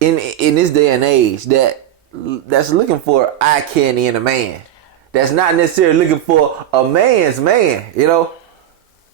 in this day and age that's looking for eye candy in a man. That's not necessarily looking for a man's man. You know,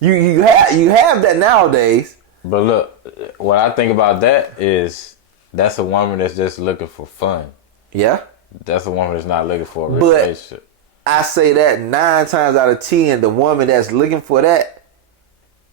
you have that nowadays. But look, what I think about that is that's a woman that's just looking for fun. Yeah, that's a woman that's not looking for a but relationship. I say that 9 times out of 10, the woman that's looking for that,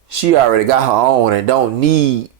she already got her own and don't need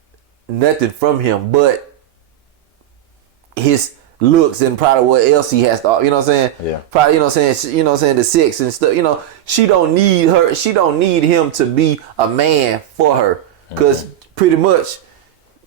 nothing from him but his looks and probably what else he has to, you know what I'm saying? Yeah. Probably, you know what I'm saying, the sex and stuff. You know, she don't need him to be a man for her. Cause pretty much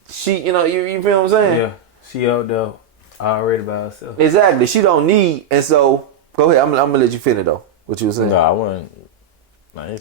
she, you know, you feel what I'm saying? Yeah. She out there already by herself. Exactly. She don't need, and so go ahead. I'm gonna let you finish though. What you were saying? No, I wouldn't. I had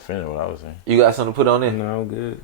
finished what I was saying. You got something to put on there? No, I'm good.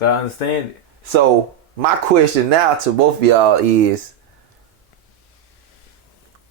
I understand it. So my question now to both of y'all is,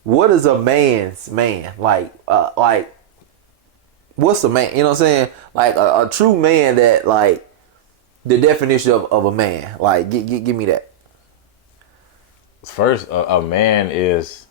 what is a man's man? Like what's a man? You know what I'm saying? Like a true man that like the definition of a man. Like give me that. First, a man is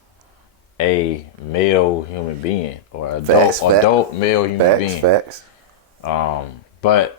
a male human being or adult male human being. Facts. But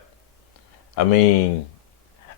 I mean,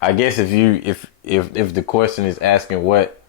I guess if the question is asking what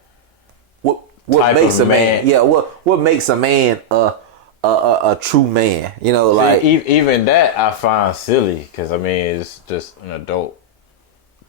makes a man? Yeah, what makes a man a true man? You know, like even that I find silly because I mean it's just an adult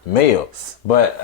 male. But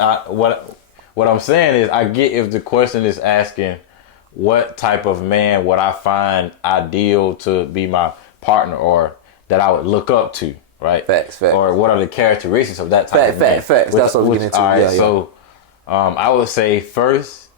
what I'm saying is I get if the question is asking what type of man would I find ideal to be my partner or that I would look up to, right? Facts. Or what are the characteristics of that type of man? Facts. That's what we're getting into. All right, yeah. So I would say first,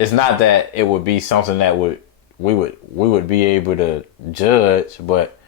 it's not that it would be something that we would be able to judge, but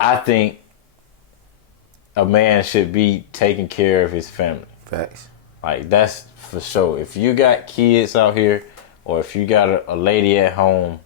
I think a man should be taking care of his family. Facts. Like that's for sure. If you got kids out here, or if you got a lady at home,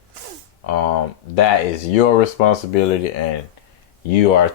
that is your responsibility, and you are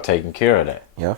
taking care of that. Yeah.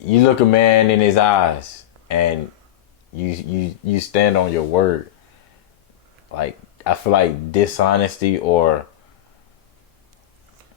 You look a man in his eyes, and you stand on your word. Like I feel like dishonesty or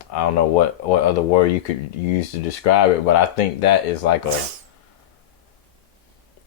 I don't know what other word you could use to describe it, but I think that is like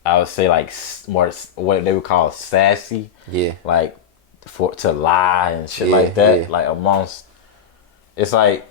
I would say like more what they would call sassy. Yeah. Like to lie and shit like that. Yeah. Like amongst, it's like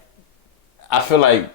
I feel like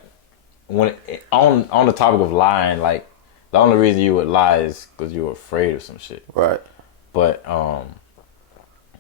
when on the topic of lying, like the only reason you would lie is because you were afraid of some shit. Right. But I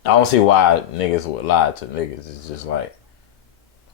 don't see why niggas would lie to niggas. It's just like,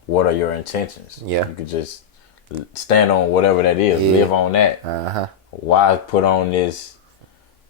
what are your intentions? Yeah. You could just stand on whatever that is. Yeah. Live on that. Uh-huh. Why put on this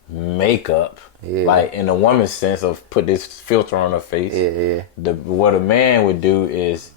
makeup? Yeah. Like in a woman's sense of put this filter on her face. Yeah. What a man would do is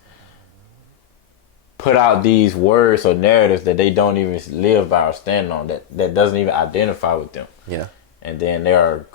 put out these words or narratives that they don't even live by or stand on, that doesn't even identify with them. Yeah. And then they are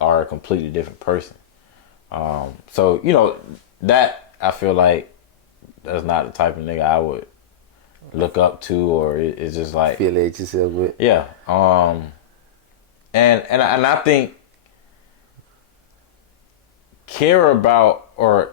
a completely different person. So, you know, that I feel like that's not the type of nigga I would look up to, or it's just like affiliate yourself with. Yeah. And I think care about or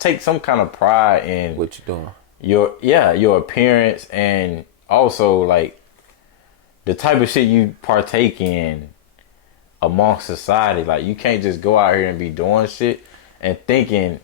take some kind of pride in what you doing. Your appearance, and also like the type of shit you partake in amongst society. Like you can't just go out here and be doing shit and thinking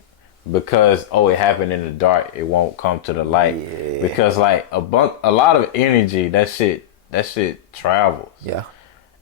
because it happened in the dark, it won't come to the light. Yeah. Because like a lot of energy, that shit travels. Yeah.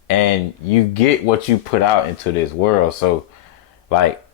And you get what you put out into this world. So like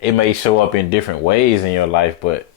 it may show up in different ways in your life, but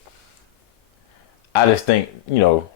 I just think, you know,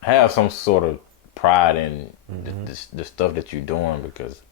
have some sort of pride in the stuff that you're doing, because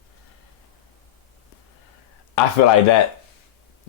I feel like that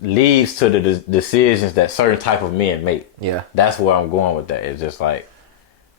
leads to the decisions that certain type of men make. Yeah. That's where I'm going with that. It's just like,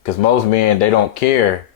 because most men, they don't care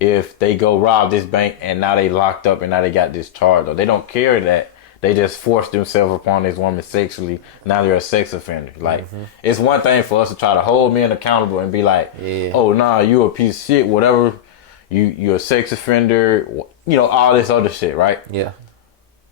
if they go rob this bank and now they locked up and now they got discharged, or they don't care that they just forced themselves upon this woman sexually. Now they're a sex offender. Like, it's one thing for us to try to hold men accountable and be like, oh, nah, you a piece of shit, whatever. You're a sex offender, you know, all this other shit, right? Yeah.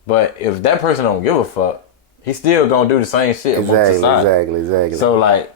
But if that person don't give a fuck, he's still gonna do the same shit amongst society. Exactly. So, like,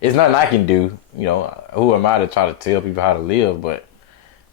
it's nothing I can do. You know, who am I to try to tell people how to live? But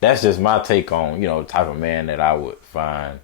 that's just my take on, you know, the type of man that I would find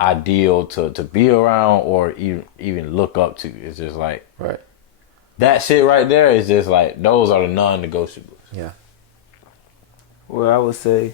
ideal to be around or even look up to. It's just like, right, that shit right there is just like, those are the non-negotiables. Yeah. Well, I would say,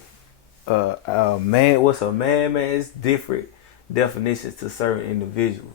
man, what's a man? Man, it's different definitions to certain individuals.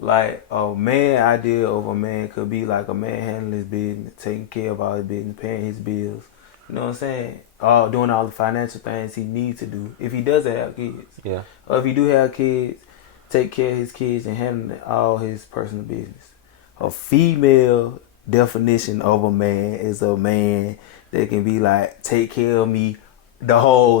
Like a man idea of a man could be like a man handling his business, taking care of all his business, paying his bills. You know what I'm saying? Doing all the financial things he needs to do if he doesn't have kids. Yeah. Or if he do have kids, take care of his kids and handle all his personal business. A female definition of a man is a man that can be like, take care of me the whole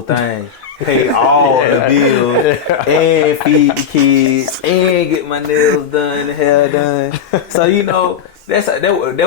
thing, pay all the bills, and feed the kids, and get my nails done, the hair done. So you know, that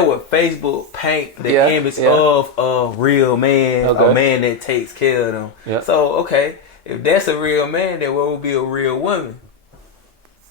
what Facebook paint the image of a real man, a man that takes care of them. Yep. So okay, if that's a real man, then what would be a real woman?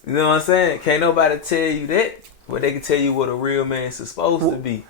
You know what I'm saying? Can't nobody tell you that, but they can tell you what a real man's supposed to be.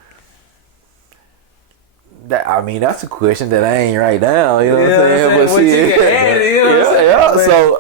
That's a question that I ain't write down. You know what I'm saying? But what you can add it, you know what I'm saying? So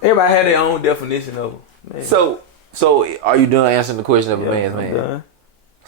everybody had their own definition of it. So are you done answering the question of a man's man? Done.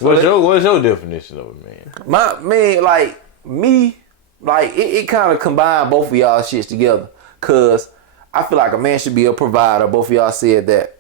What's your definition of a man? My man, like me, like it kind of combined both of y'all shits together. Cause I feel like a man should be a provider. Both of y'all said that.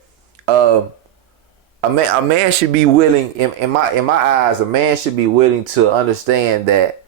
A man should be willing, in my eyes, a man should be willing to understand that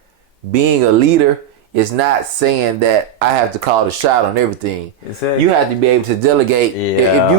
being a leader is not saying that I have to call the shot on everything. Exactly. You have to be able to delegate. Yeah. If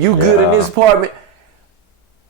you good in this department,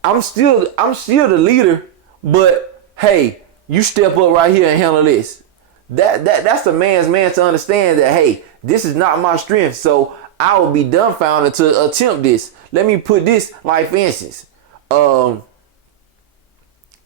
I'm still the leader, but hey, you step up right here and handle this. That's the man's man to understand that, hey, this is not my strength, so I will be dumbfounded to attempt this. Let me put this, like for instance,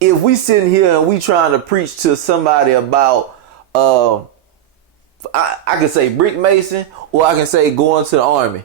if we sitting here and we trying to preach to somebody about, I can say brick mason, or I can say going to the army.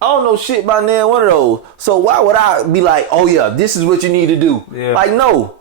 I don't know shit about neither one of those. So why would I be like, oh yeah, this is what you need to do? Yeah. Like no,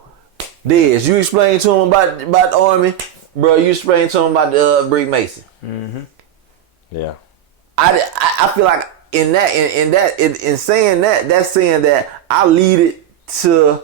Dezz, you explain to him about the army, bro. You explain to him about the brick mason. Mm-hmm. Yeah. I feel like in saying that, that's saying that I lead it to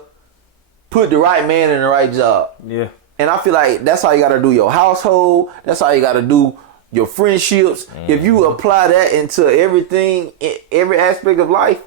put the right man in the right job. Yeah. And I feel like that's how you gotta do your household. That's how you gotta do your friendships. Mm-hmm. If you apply that into everything, every aspect of life,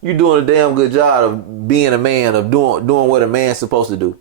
you're doing a damn good job of being a man, of doing what a man's supposed to do.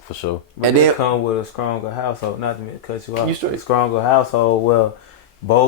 For sure. But and then come with a stronger household. Not to cut you off. A stronger household. Well,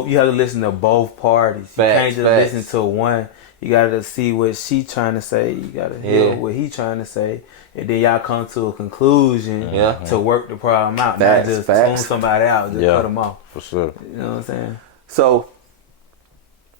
you have to listen to both parties. You can't just listen to one. You gotta see what she trying to say. You gotta hear what he trying to say, and then y'all come to a conclusion to work the problem out. Not just tune somebody out, just cut them off. For sure. You know what I'm saying? So,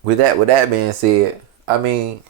with that being said, I mean,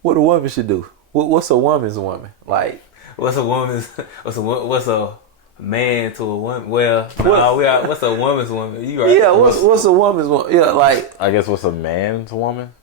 what a woman should do. What's a woman's woman? Like, what's a man to a woman? Well, what's a woman's woman? You right? Yeah, what's a woman's woman? Yeah, like I guess what's a man's woman?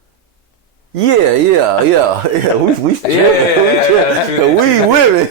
Yeah. We women.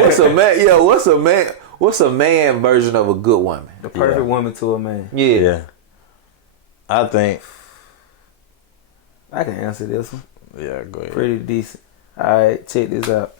What's a man? Yeah, what's a man? What's a man version of a good woman? The perfect woman to a man. Yeah. I think I can answer this one. Yeah, go ahead. Pretty decent. All right, check this out.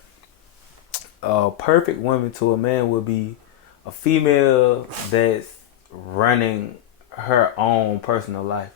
A perfect woman to a man would be a female that's running her own personal life.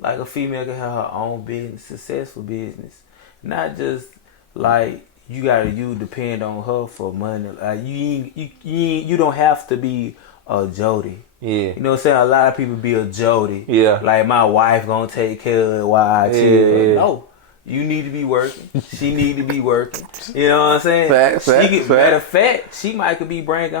Like a female can have her own business, successful business. Not just like you depend on her for money. Like you don't have to be a Jody. Yeah. You know what I'm saying? A lot of people be a Jody. Yeah. Like my wife gonna take care of it while I chill. Yeah. No. You need to be working. She need to be working. You know what I'm saying? Matter of fact, she might could be bringing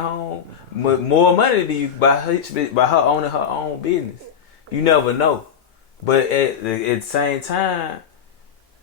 home more money to you by her owning her own business. You never know. But at the same time,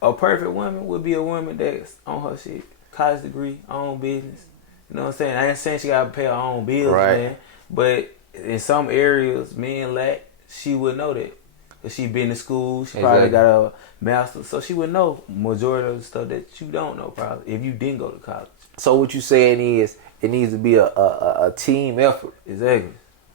a perfect woman would be a woman that's on her shit. College degree, own business. You know what I'm saying? I ain't saying she got to pay her own bills, man. But in some areas, men lack. She would know that. If she been to school, she probably got a master's. So she would know majority of the stuff that you don't know probably if you didn't go to college. So what you saying is it needs to be a team effort. Exactly.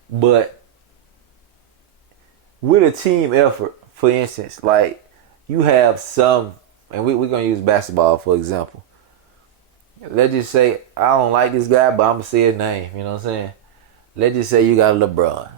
But with a team effort, for instance, like you have some, and we're going to use basketball for example. Let's just say, I don't like this guy, but I'm going to say his name. You know what I'm saying? Let's just say you got a LeBron.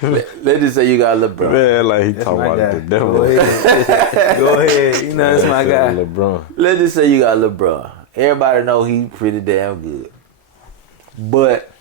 Let's just say you got LeBron. Man, like he talking about the devil. Go ahead. You know, that's my guy. LeBron. Let's just say you got LeBron. Everybody know he's pretty damn good. But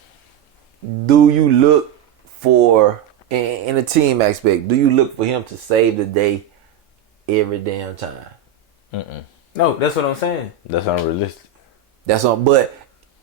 do you look for, in a team aspect, do you look for him to save the day every damn time? Mm-mm. No, that's what I'm saying. That's unrealistic. That's on, but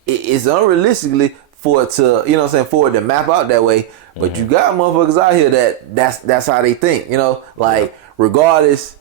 it's unrealistically for it to, you know what I'm saying, for it to map out that way. But you got motherfuckers out here that's how they think, you know, like regardless.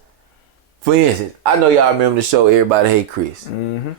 For instance, I know y'all remember the show Everybody Hate Chris. Mm-hmm.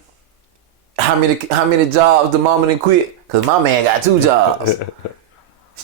How many jobs the mama done quit? Cause my man got 2 jobs.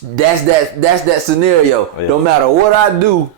That's that scenario. Yeah. No matter what I do,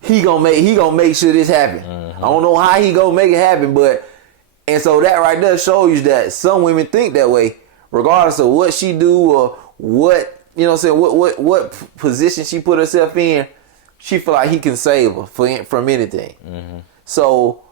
he gonna make sure this happen. Mm-hmm. I don't know how he gonna make it happen, but and so that right there shows you that some women think that way, regardless of what she do or what, you know what I'm saying, what position she put herself in, she feel like he can save her from anything. Mm-hmm. So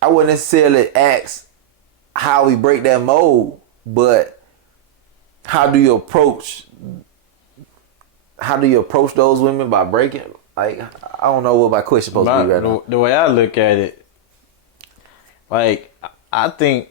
I wouldn't necessarily ask how we break that mold, but how do you approach those women by breaking? Like, I don't know what my question supposed to be right now. The way I look at it, like, I think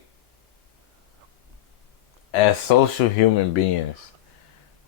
as social human beings,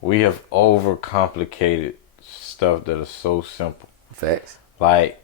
we have overcomplicated stuff that is so simple. Facts. Like,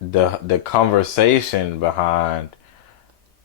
the conversation behind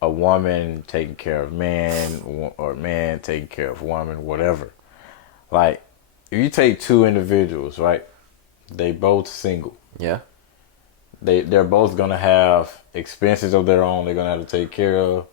a woman taking care of man or man taking care of woman, whatever. Like, if you take 2 individuals, right? They both single. Yeah. They're both gonna have expenses of their own. They're gonna have to take care of,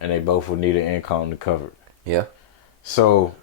and they both will need an income to cover it. Yeah. So,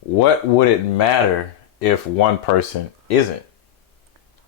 what would it matter if one person isn't?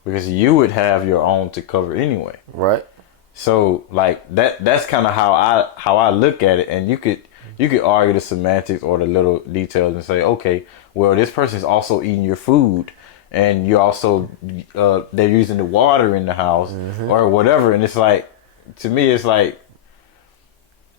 Because you would have your own to cover anyway. Right. So, like, that's kind of how I look at it, and you could argue the semantics or the little details and say, okay, well, this person's also eating your food, and you also they're using the water in the house or whatever, and it's like, to me, it's like,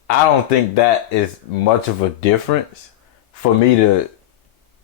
I don't think that is much of a difference for me to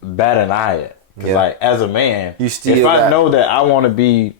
bat an eye at. Yeah. Like, as a man, if I know that I want to be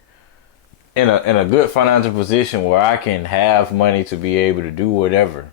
in a good financial position where I can have money to be able to do whatever,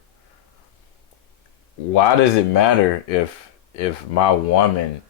why does it matter if my woman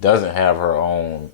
doesn't have her own,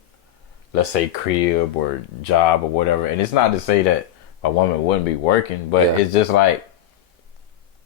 let's say, crib or job or whatever? And it's not to say that a woman wouldn't be working, but it's just like,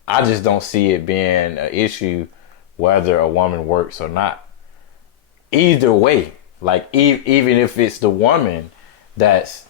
I just don't see it being an issue whether a woman works or not. Either way, like, even if it's the woman that's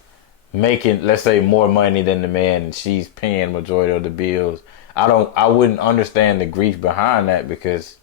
making, let's say, more money than the man and she's paying majority of the bills, I wouldn't understand the grief behind that, because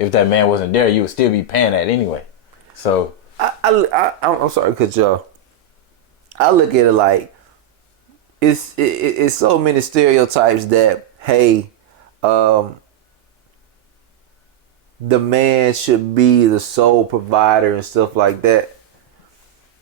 if that man wasn't there, you would still be paying that anyway. So I'm sorry, cause y'all, I look at it like it's so many stereotypes that, hey, the man should be the sole provider and stuff like that.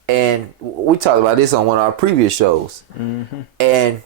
And we talked about this on one of our previous shows. Mm-hmm. And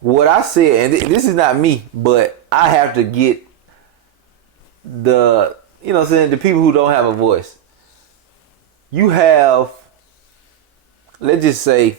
what I said, and this is not me, but I have to get the, you know what I'm saying, the people who don't have a voice. You have, let's just say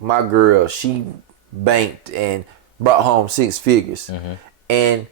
my girl, she banked and brought home 6 figures. Mm-hmm. And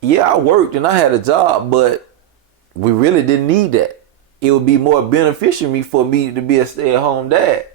yeah, I worked and I had a job, but we really didn't need that. It would be more beneficial for me to be a stay-at-home dad.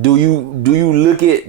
Do you look at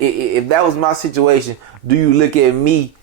if that was my situation, do you look at me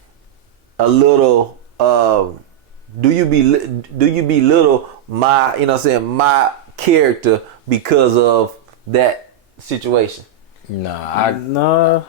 a little do you belittle my, you know what I'm saying, my character because of that situation? Nah,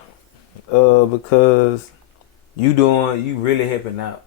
because you really helping out.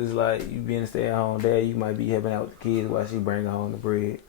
It's like, you being a stay-at-home dad, you might be helping out with the kids while she bringing home the bread.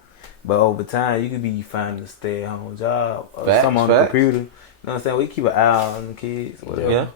But over time, you could be finding a stay-at-home job or something on the computer. You know what I'm saying? We keep an eye on the kids, whatever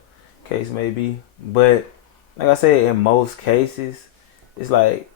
case may be. But like I said, in most cases, it's like,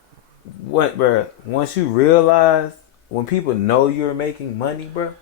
once you realize, when people know you're making money, bro,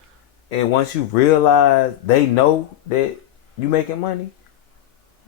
and once you realize they know that you making money,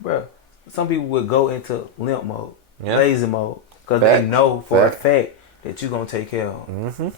bro, some people would go into limp mode. Lazy mode, because they know for a fact that you're going to take care of them. Mm-hmm.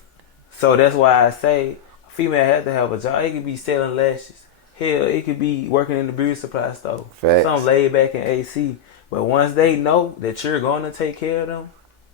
So that's why I say a female has to have a job. It could be selling lashes. Hell, it could be working in the beauty supply store. Some laid back in AC. But once they know that you're going to take care of them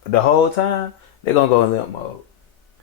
the whole time, they're going to go in limp mode.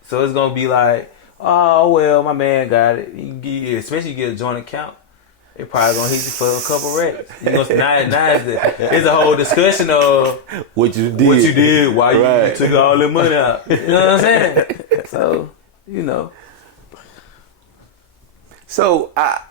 So it's gonna be like, oh well, my man got it. Especially you get a joint account. They probably gonna hit you for a couple racks. You know, it's a whole discussion of what you did, why right. you took all the money out. You know what I'm saying? So, you know. So I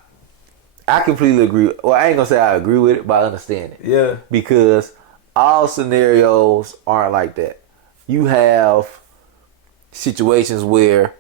completely agree. Well, I ain't gonna say I agree with it, but I understand it. Yeah. Because all scenarios aren't like that. You have situations where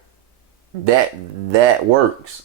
that works.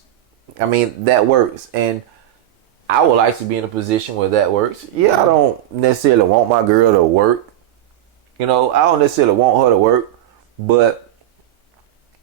I mean, that works, and I would like to be in a position where that works. Yeah, I don't necessarily want my girl to work. You know, I don't necessarily want her to work, but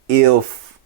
if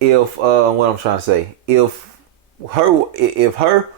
what I'm trying to say, if her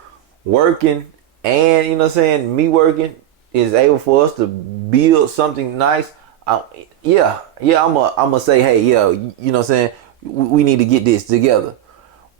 working and, you know what I'm saying, me working is able for us to build something nice, I'm gonna say, hey, yeah, you know what I'm saying, we need to get this together.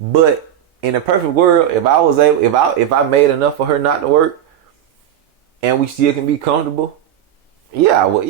But in a perfect world, if I was able, if I made enough for her not to work, and we still can be comfortable, I would.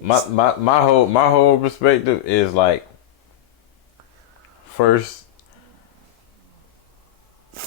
My whole perspective is like, first,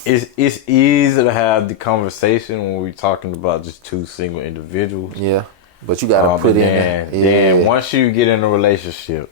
it's easy to have the conversation when we're talking about just two single individuals. Yeah, but you gotta put in there. Then once you get in a relationship,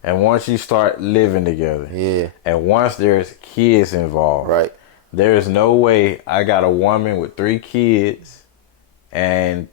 and once you start living together, and once there's kids involved, right? There is no way I got a woman with 3 kids, and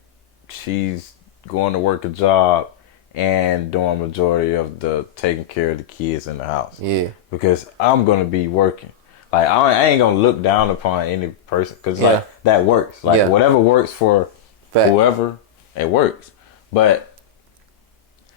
she's going to work a job and doing majority of the taking care of the kids in the house. Yeah, because I'm gonna be working. Like I ain't gonna look down upon any person, because like that works. Like whatever works for whoever, it works. But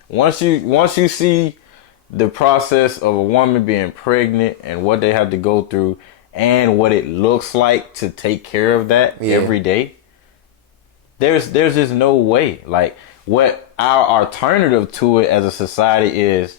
once you see the process of a woman being pregnant and what they have to go through and what it looks like to take care of that every day, there's just no way. Like, what our alternative to it as a society is,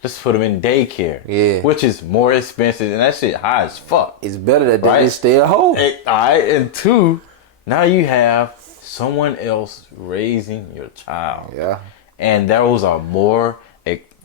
just put them in daycare, which is more expensive, and that shit high as fuck. It's better that they just stay at home. Alright, and 2, now you have someone else raising your child. Yeah, and those are more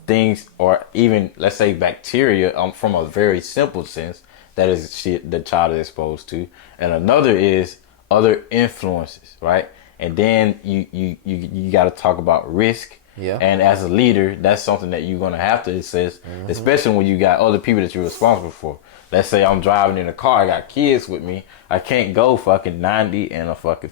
things, or even, let's say, bacteria from a very simple sense that is shit the child is exposed to, and another is other influences, right? And then you got to talk about risk. Yeah. And as a leader, that's something that you're gonna have to assess, especially when you got other people that you're responsible for. Let's say I'm driving in a car, I got kids with me. I can't go fucking 90 and a fucking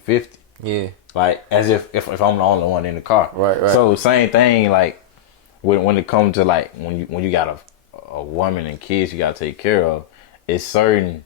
50. Yeah. Like, as if I'm the only one in the car. Right. So same thing, like when it comes to like when you got a woman and kids you gotta take care of, it's certain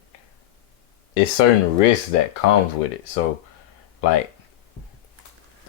risks that comes with it. So like,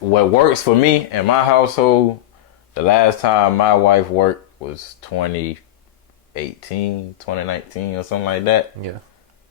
what works for me in my household, the last time my wife worked was 2019 or something like that. Yeah.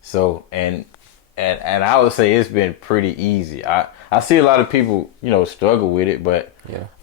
So and I would say it's been pretty easy. I see a lot of people, struggle with it, but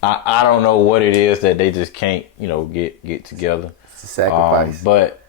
I don't know what it is that they just can't, get together. It's a sacrifice. But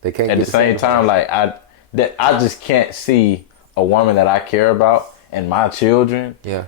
they can't at the same time, like I just can't see a woman that I care about and my children. Yeah.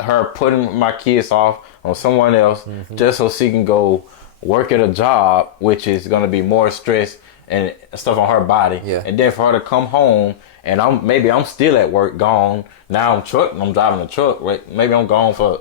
Her putting my kids off on someone else just so she can go work at a job, which is going to be more stress and stuff on her body. Yeah. And then for her to come home and I'm still at work, gone. Now I'm driving a truck. Right? Maybe I'm gone for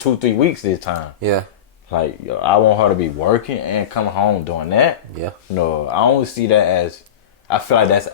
2-3 weeks this time. Yeah. Like, I want her to be working and coming home doing that. Yeah. No, I only see that as, I feel like that's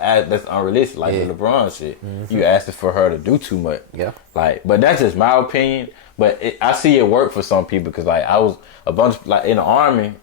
unrealistic, like the LeBron shit. You asking for her to do too much. Yeah. Like, but that's just my opinion. But I see it work for some people, because like I was like in the Army,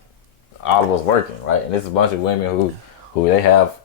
I was working, right, and there's a bunch of women who they have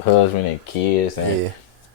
husband and kids, and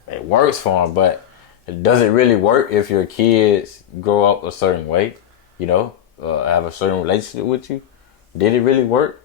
it works for them. But it doesn't really work if your kids grow up a certain way, have a certain relationship with you. Did it really work?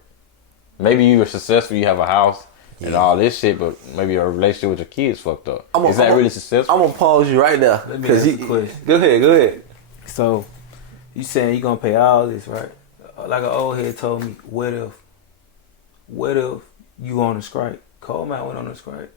Maybe you were successful, you have a house and all this shit, but maybe your relationship with your kids fucked up. Is that really successful? I'm gonna pause you right there. Let me ask you a question. Go ahead. So, you saying you gonna pay all this, right? Like an old head told me, what if you on a strike? Coleman went on a strike.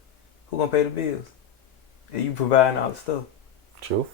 Who gonna pay the bills? And you providing all the stuff. True.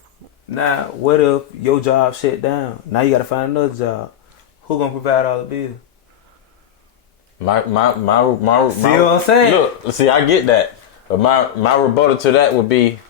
Now, what if your job shut down? Now you got to find another job. Who gonna provide all the bills? My See what I'm saying? Look, see, I get that, but my rebuttal to that would be,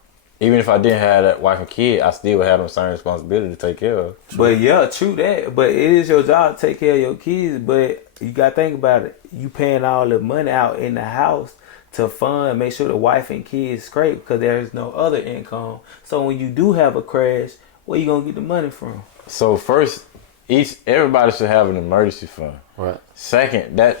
even if I didn't have that wife and kid, I still would have them same responsibility to take care of. But yeah, true that. But it is your job to take care of your kids. But you gotta think about it. You paying all the money out in the house to fund, make sure the wife and kids straight because there's no other income. So when you do have a crash, where you gonna get the money from? So first, everybody should have an emergency fund. Right. Second, that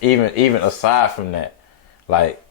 even aside from that, like,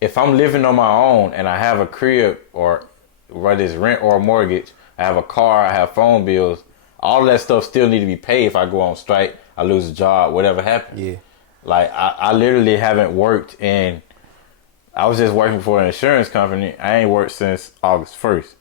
if I'm living on my own and I have a crib, or whether it's rent or a mortgage, I have a car, I have phone bills, all of that stuff still need to be paid. If I go on strike, I lose a job, whatever happens. Yeah. Like, I literally haven't worked I was just working for an insurance company. I ain't worked since August 1st.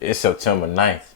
It's September 9th.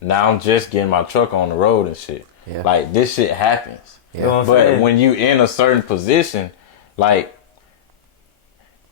Now I'm just getting my truck on the road and shit. Yeah. Like, this shit happens. Yeah. You know what I'm But saying? when you in a certain position, like,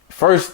first,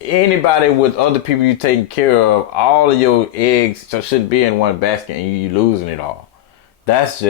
anybody with other people you taking care of, all of your eggs shouldn't be in one basket and you losing it all. That's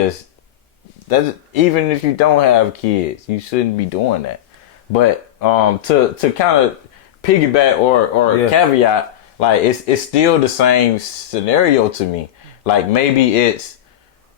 even if you don't have kids, you shouldn't be doing that. But to kind of piggyback or caveat, like, it's still the same scenario to me. Like, maybe it's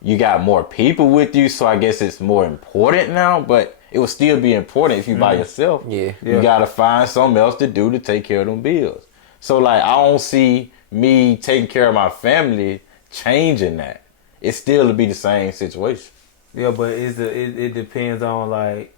you got more people with you, so I guess it's more important now, but it will still be important if you by yourself. Yeah. You got to find something else to do to take care of them bills. So, like, I don't see me taking care of my family changing that. It still to be the same situation. Yeah, but it depends on, like,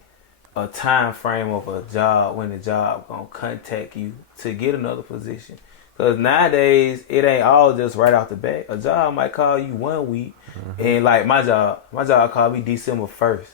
a time frame of a job, when the job gonna contact you to get another position. Because nowadays, it ain't all just right off the bat. A job might call you 1 week, and like my job called me December 1st.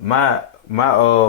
My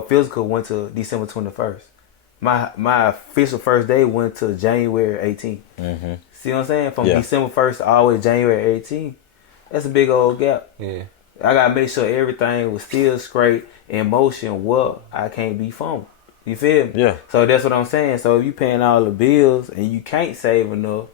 physical went to December 21st. My official first day went to January 18th. Mm-hmm. See what I'm saying? From December 1st all the way to January 18th. That's a big old gap. Yeah. I gotta make sure everything was still straight in motion. Well, I can't be fumbled. You feel me? Yeah. So that's what I'm saying. So if you paying all the bills and you can't save enough,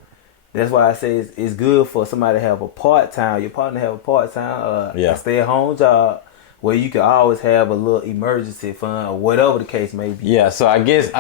that's why I say it's good for somebody to have a part-time, your partner to have a part-time, a stay-at-home job where you can always have a little emergency fund or whatever the case may be. Yeah. So I guess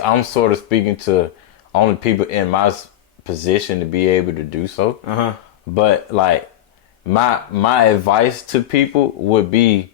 I'm sort of speaking to only people in my position to be able to do so. Uh-huh. But, like, my advice to people would be,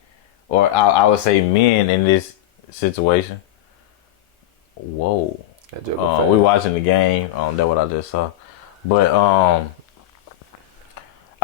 or I would say men in this situation. Whoa. We watching the game. That's what I just saw. But I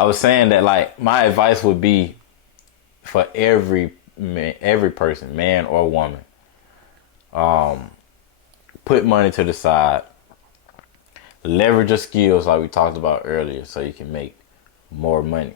was saying that, like, my advice would be for every person, man or woman, put money to the side. Leverage your skills like we talked about earlier so you can make more money.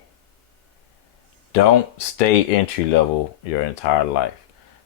Don't stay entry level your entire life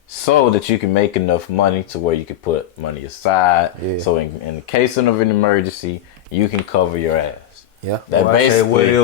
so that you can make enough money to where you can put money aside. Yeah. So in the case of an emergency, you can cover your ass. Yeah. That basically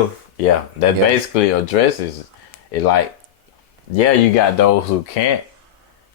addresses it. Like, yeah, you got those who can't,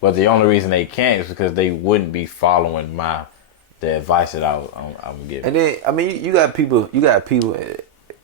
but the only reason they can't is because they wouldn't be following the advice that I'm giving. And then, I mean, you got people,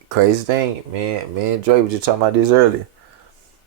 crazy thing, man. Me and Dre was just talking about this earlier.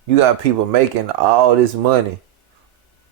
You got people making all this money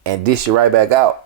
and dish it right back out.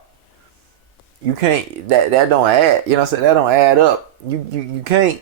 You can't, that don't add, you know what I'm saying? That don't add up. You can't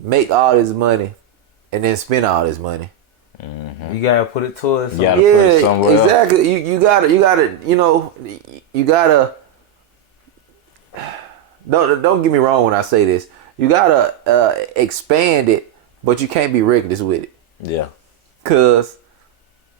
make all this money and then spend all this money. Mm-hmm. You gotta put it towards something. Put it somewhere exactly. else. You gotta don't get me wrong when I say this. You gotta expand it, but you can't be reckless with it. Yeah. Cause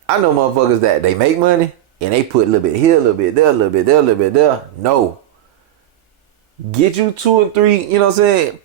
I know motherfuckers that they make money and they put a little bit here, a little bit there, a little bit there, a little bit there. No. Get you 2 or 3, you know what I'm saying?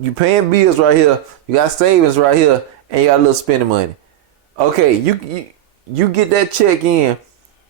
You paying bills right here, you got savings right here, and you got a little spending money. Okay, you get that check in,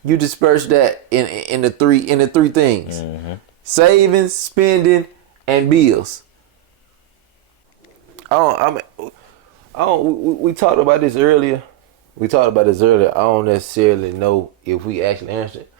you disperse that in the three things. Mm-hmm. Savings, spending, and bills. We talked about this earlier. I don't necessarily know if we actually answered it.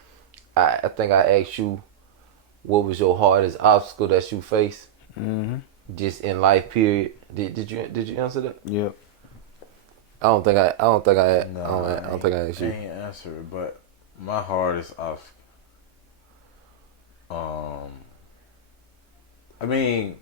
I think I asked you, what was your hardest obstacle that you faced? Mm-hmm. just in life, period. Did you answer that? Yep. I don't think I No, I don't think I asked I you. ain't answer it, but my heart is Oscar. I mean,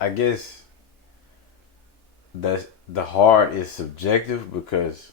I guess that the heart is subjective because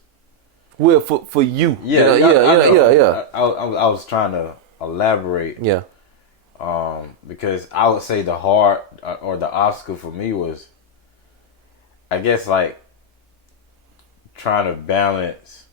Well, for you, yeah, yeah. I was trying to elaborate, Yeah. because I would say the heart or the obstacle for me was, I guess, like trying to balance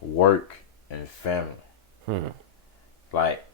work and family. Like,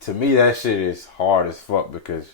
to me, that shit is hard as fuck because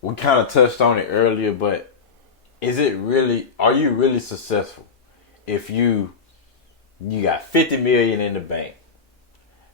we kind of touched on it earlier, but are you really successful if you got 50 million in the bank,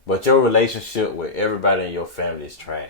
but your relationship with everybody in your family is trash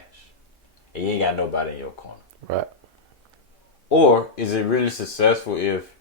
and you ain't got nobody in your corner? Right. Or is it really successful if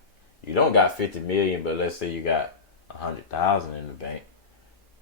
you don't got 50 million, but let's say you got 100,000 in the bank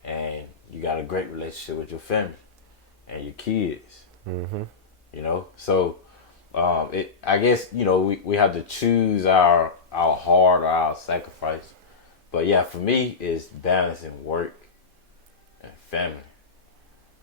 and you got a great relationship with your family and your kids? You know, so I guess, you know, we have to choose our heart or our sacrifice. But yeah, for me, it's balancing work and family.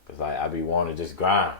Because like, I be wanting to just grind.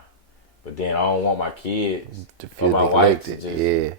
But then I don't want my kids To or feel my wife to neglected. just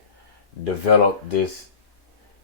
develop this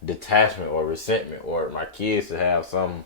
detachment or resentment, or my kids to have some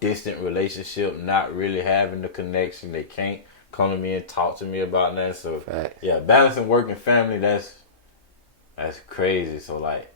distant relationship, not really having the connection. They can't come to me and talk to me about that. So Facts. yeah, balancing work and family, that's crazy. So like,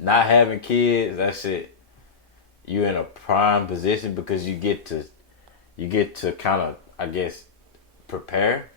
not having kids, that shit, you in a prime position because you get to kind of, I guess, prepare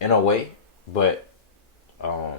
in a way. But I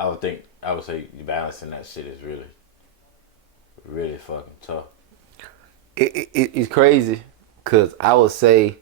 would say balancing that shit is really, really fucking tough. It's crazy because I would say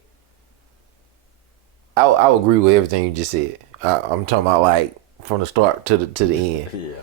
I would agree with everything you just said. I'm talking about like from the start to the end. Yeah.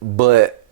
But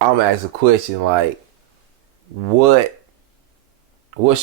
I'm gonna ask a question like, what's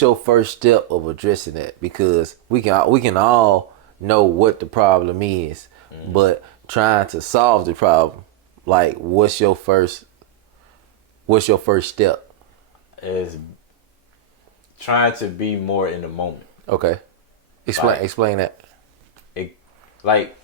your first step of addressing that? Because we can all know what the problem is, but trying to solve the problem, like what's your first step? Is trying to be more in the moment. Okay, explain that. Like,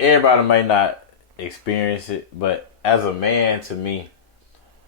everybody may not experience it, but as a man, to me,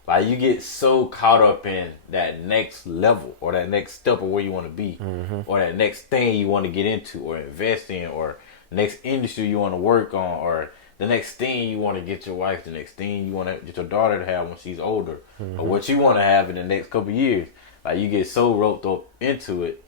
like, you get so caught up in that next level or that next step of where you want to be, or that next thing you want to get into or invest in, or next industry you want to work on, or the next thing you want to get your wife, the next thing you want to get your daughter to have when she's older, or what you want to have in the next couple of years. Like, you get so roped up into it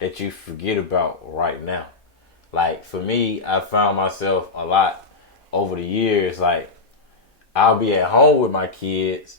that you forget about right now. Like, for me, I found myself a lot over the years, like, I'll be at home with my kids,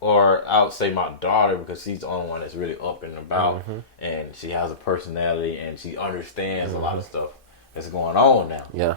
or I would say my daughter, because she's the only one that's really up and about, and she has a personality, and she understands a lot of stuff that's going on now. Yeah.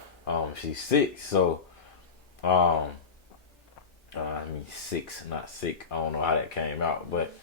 She's 6, so, I mean 6, not sick. I don't know how that came out, but,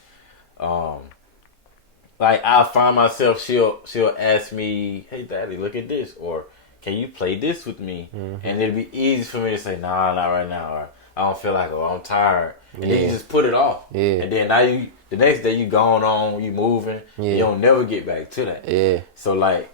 like, I'll find myself, she'll ask me, "Hey, Daddy, look at this," or "Can you play this with me?" And it'd be easy for me to say, "Nah, not right now," or "I don't feel like it," or "I'm tired," and then you just put it off. Yeah. And then now the next day you going on, you moving, you don't never get back to that. Yeah. So like,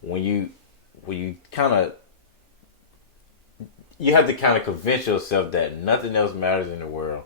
when you kind of, you have to kind of convince yourself that nothing else matters in the world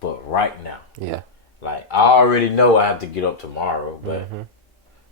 but right now. Yeah. Like, I already know I have to get up tomorrow, but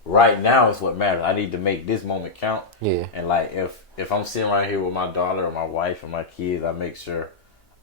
right now is what matters. I need to make this moment count. Yeah. And like, if I'm sitting right here with my daughter or my wife or my kids, I make sure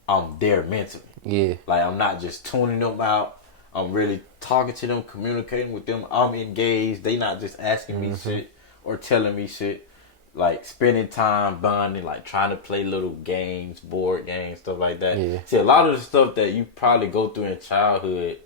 I'm there mentally. Yeah. Like, I'm not just tuning them out. I'm really talking to them, communicating with them. I'm engaged. They not just asking me shit or telling me shit. Like, spending time bonding, like trying to play little games, board games, stuff like that. Yeah. See, a lot of the stuff that you probably go through in childhood,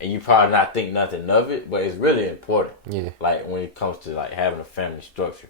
and you probably not think nothing of it, but it's really important. Yeah. Like, when it comes to like having a family structure,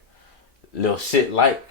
little shit like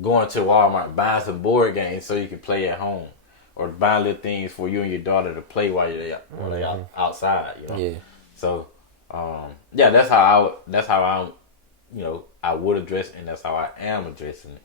going to Walmart, buying some board games so you can play at home, or buying little things for you and your daughter to play while you're outside. You know. Yeah. So, yeah, that's how I I would address, and that's how I am addressing it,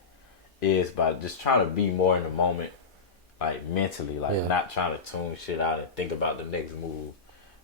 is by just trying to be more in the moment, like mentally, like not trying to tune shit out and think about the next move.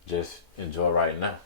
Just enjoy right now,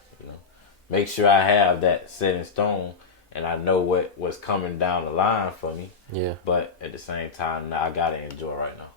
Make sure I have that set in stone and I know what's coming down the line for me. Yeah. But at the same time, now I gotta enjoy right now.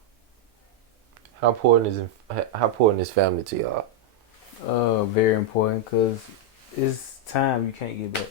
How important is family to y'all? Very important, because it's time you can't get back.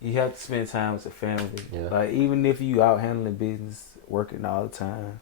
You have to spend time with your family. Yeah. Like, even if you out handling business, working all the time,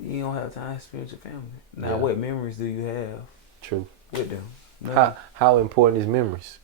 you don't have time to spend with your family. Now, what memories do you have? True. With them? How important is memories?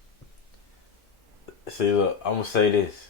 See, look, I'm gonna say this.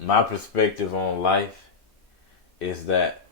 My perspective on life is that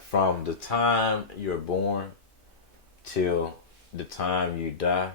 from the time you're born till the time you die,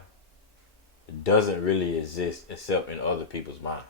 it doesn't really exist except in other people's minds.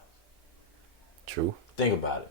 True. Think about it.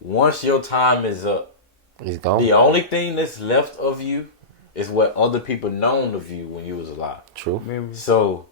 Once your time is up, it's gone. The only thing that's left of you is what other people known of you when you was alive. True. Memories. So,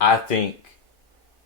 I think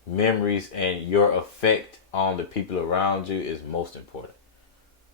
memories and your effect on the people around you is most important.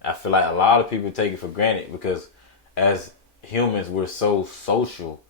I feel like a lot of people take it for granted because as humans, we're so social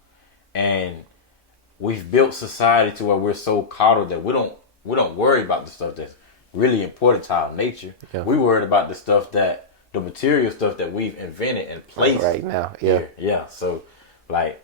and we've built society to where we're so coddled that we don't worry about the stuff that's really important to our nature. Yeah. We worried about the material stuff that we've invented and placed right now. Yeah. here. Yeah. So, like,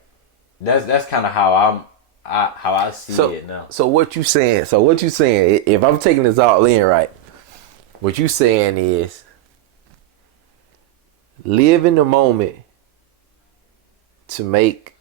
that's kind of how I see it now. So what you saying? If I'm taking this all in right, what you saying is live in the moment to make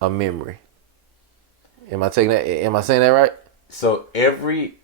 a memory. Am I saying that right? So every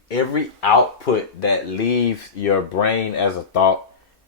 output that leaves your brain as a thought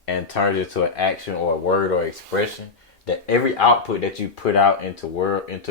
and turns into an action or a word or expression, that every output that you put out into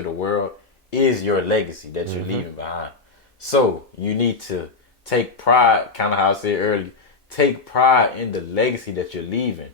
the world is your legacy that you're leaving behind. So you need to take pride, kind of how I said earlier, take pride in the legacy that you're leaving,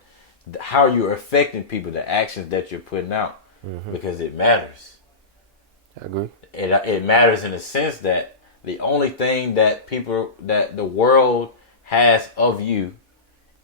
how you're affecting people, the actions that you're putting out, because it matters. I agree. It matters in the sense that the only thing that the world has of you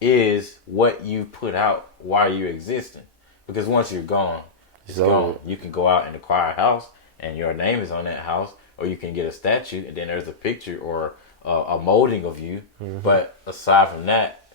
is what you put out while you're existing. Because once you're gone, it's gone. You can go out and acquire a house and your name is on that house, or you can get a statue and then there's a picture or a molding of you. But aside from that,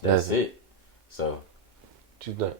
that's it. So, what you think?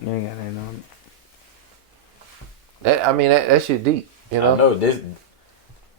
You ain't got nothing on it. That shit deep. I know this,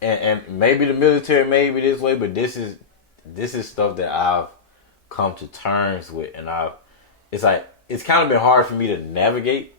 and maybe the military may be this way, but this is stuff that I've come to terms with, and it's kind of been hard for me to navigate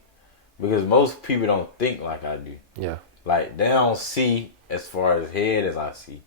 because most people don't think like I do. Yeah. Like they don't see as far as head as I see,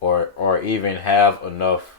or even have enough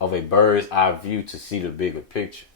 of a bird's eye view to see the bigger picture.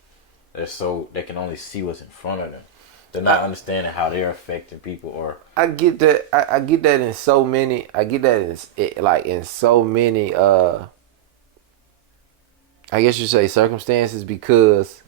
They can only see what's in front of them. They're not understanding how they're affecting people. Or I get that. I get that in so many. I get that in so many. I guess you say circumstances, because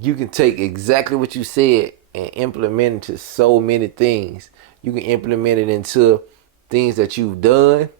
you can take exactly what you said and implement it into so many things. You can implement it into things that you've done,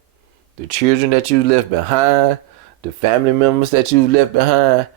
the children that you left behind, the family members that you left behind.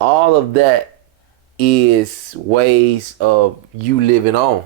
All of that is ways of you living on.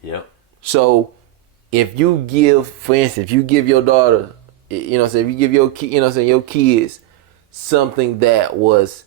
Yep. So if you give, for instance, if you give your daughter, if you give your your kids something that was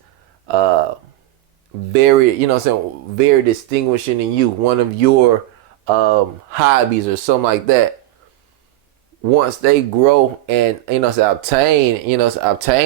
very, very distinguishing in you, one of your hobbies or something like that, once they grow and obtain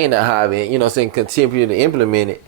that hobby, and continue to implement it,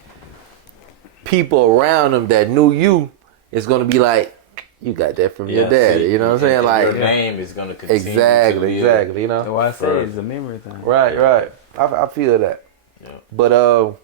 people around them that knew you is gonna be like, you got that from your daddy. You know what I'm saying? Like, your name is gonna continue. Exactly. So why I say it's a memory thing. Right. I feel that. Yeah. But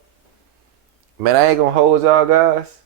man, I ain't gonna hold y'all guys.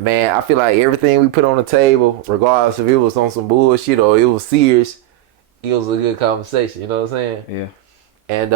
Man, I feel like everything we put on the table, regardless if it was on some bullshit or it was serious, it was a good conversation. You know what I'm saying? Yeah. And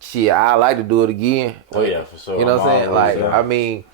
shit, I like to do it again. Oh yeah, for sure. You know what I'm saying? Like,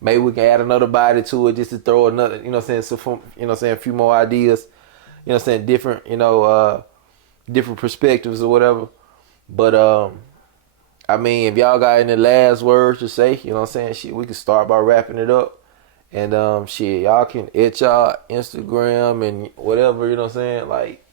maybe we can add another body to it just to throw another, you know what I'm saying, a few more ideas, you know what I'm saying, different, different perspectives or whatever. But I mean, if y'all got any last words to say, you know what I'm saying, shit, we can start by wrapping it up. And shit, y'all can hit y'all Instagram and whatever, you know what I'm saying, like,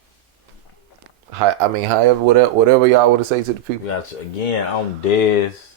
however, whatever y'all want to say to the people. Gotcha. Again, I'm Dezz,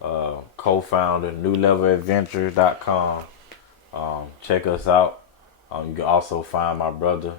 co-founder, newleveladventure.com. Check us out. You can also find my brother,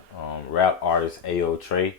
rap artist A.O. Trey,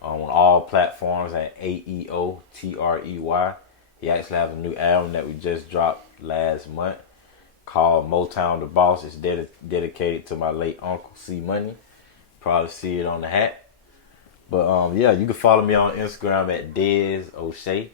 on all platforms at AEOTREY. He actually has a new album that we just dropped last month called Motown the Boss. It's dedicated to my late uncle, C Money. Probably see it on the hat. But yeah, you can follow me on Instagram at Dezz O'Shea,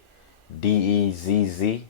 DEZZ.OSHAI.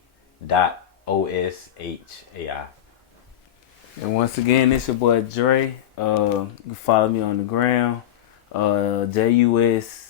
And once again, it's your boy Dre. You can follow me on the gram, JUS__DRE.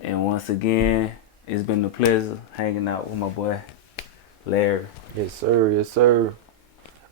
And once again, it's been a pleasure hanging out with my boy Larry. Yes, sir. Yes, sir.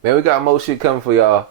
Man, we got more shit coming for y'all.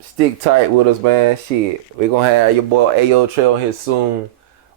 Stick tight with us, man. Shit, we gonna have your boy A.O. Trey on here soon.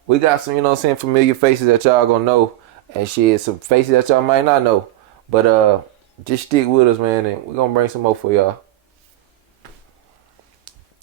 We got some, you know what I'm saying, familiar faces that y'all gonna know. And shit, some faces that y'all might not know. But just stick with us, man, and we gonna bring some more for y'all.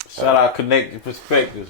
Shout out Konnect'D Perspectives,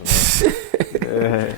man.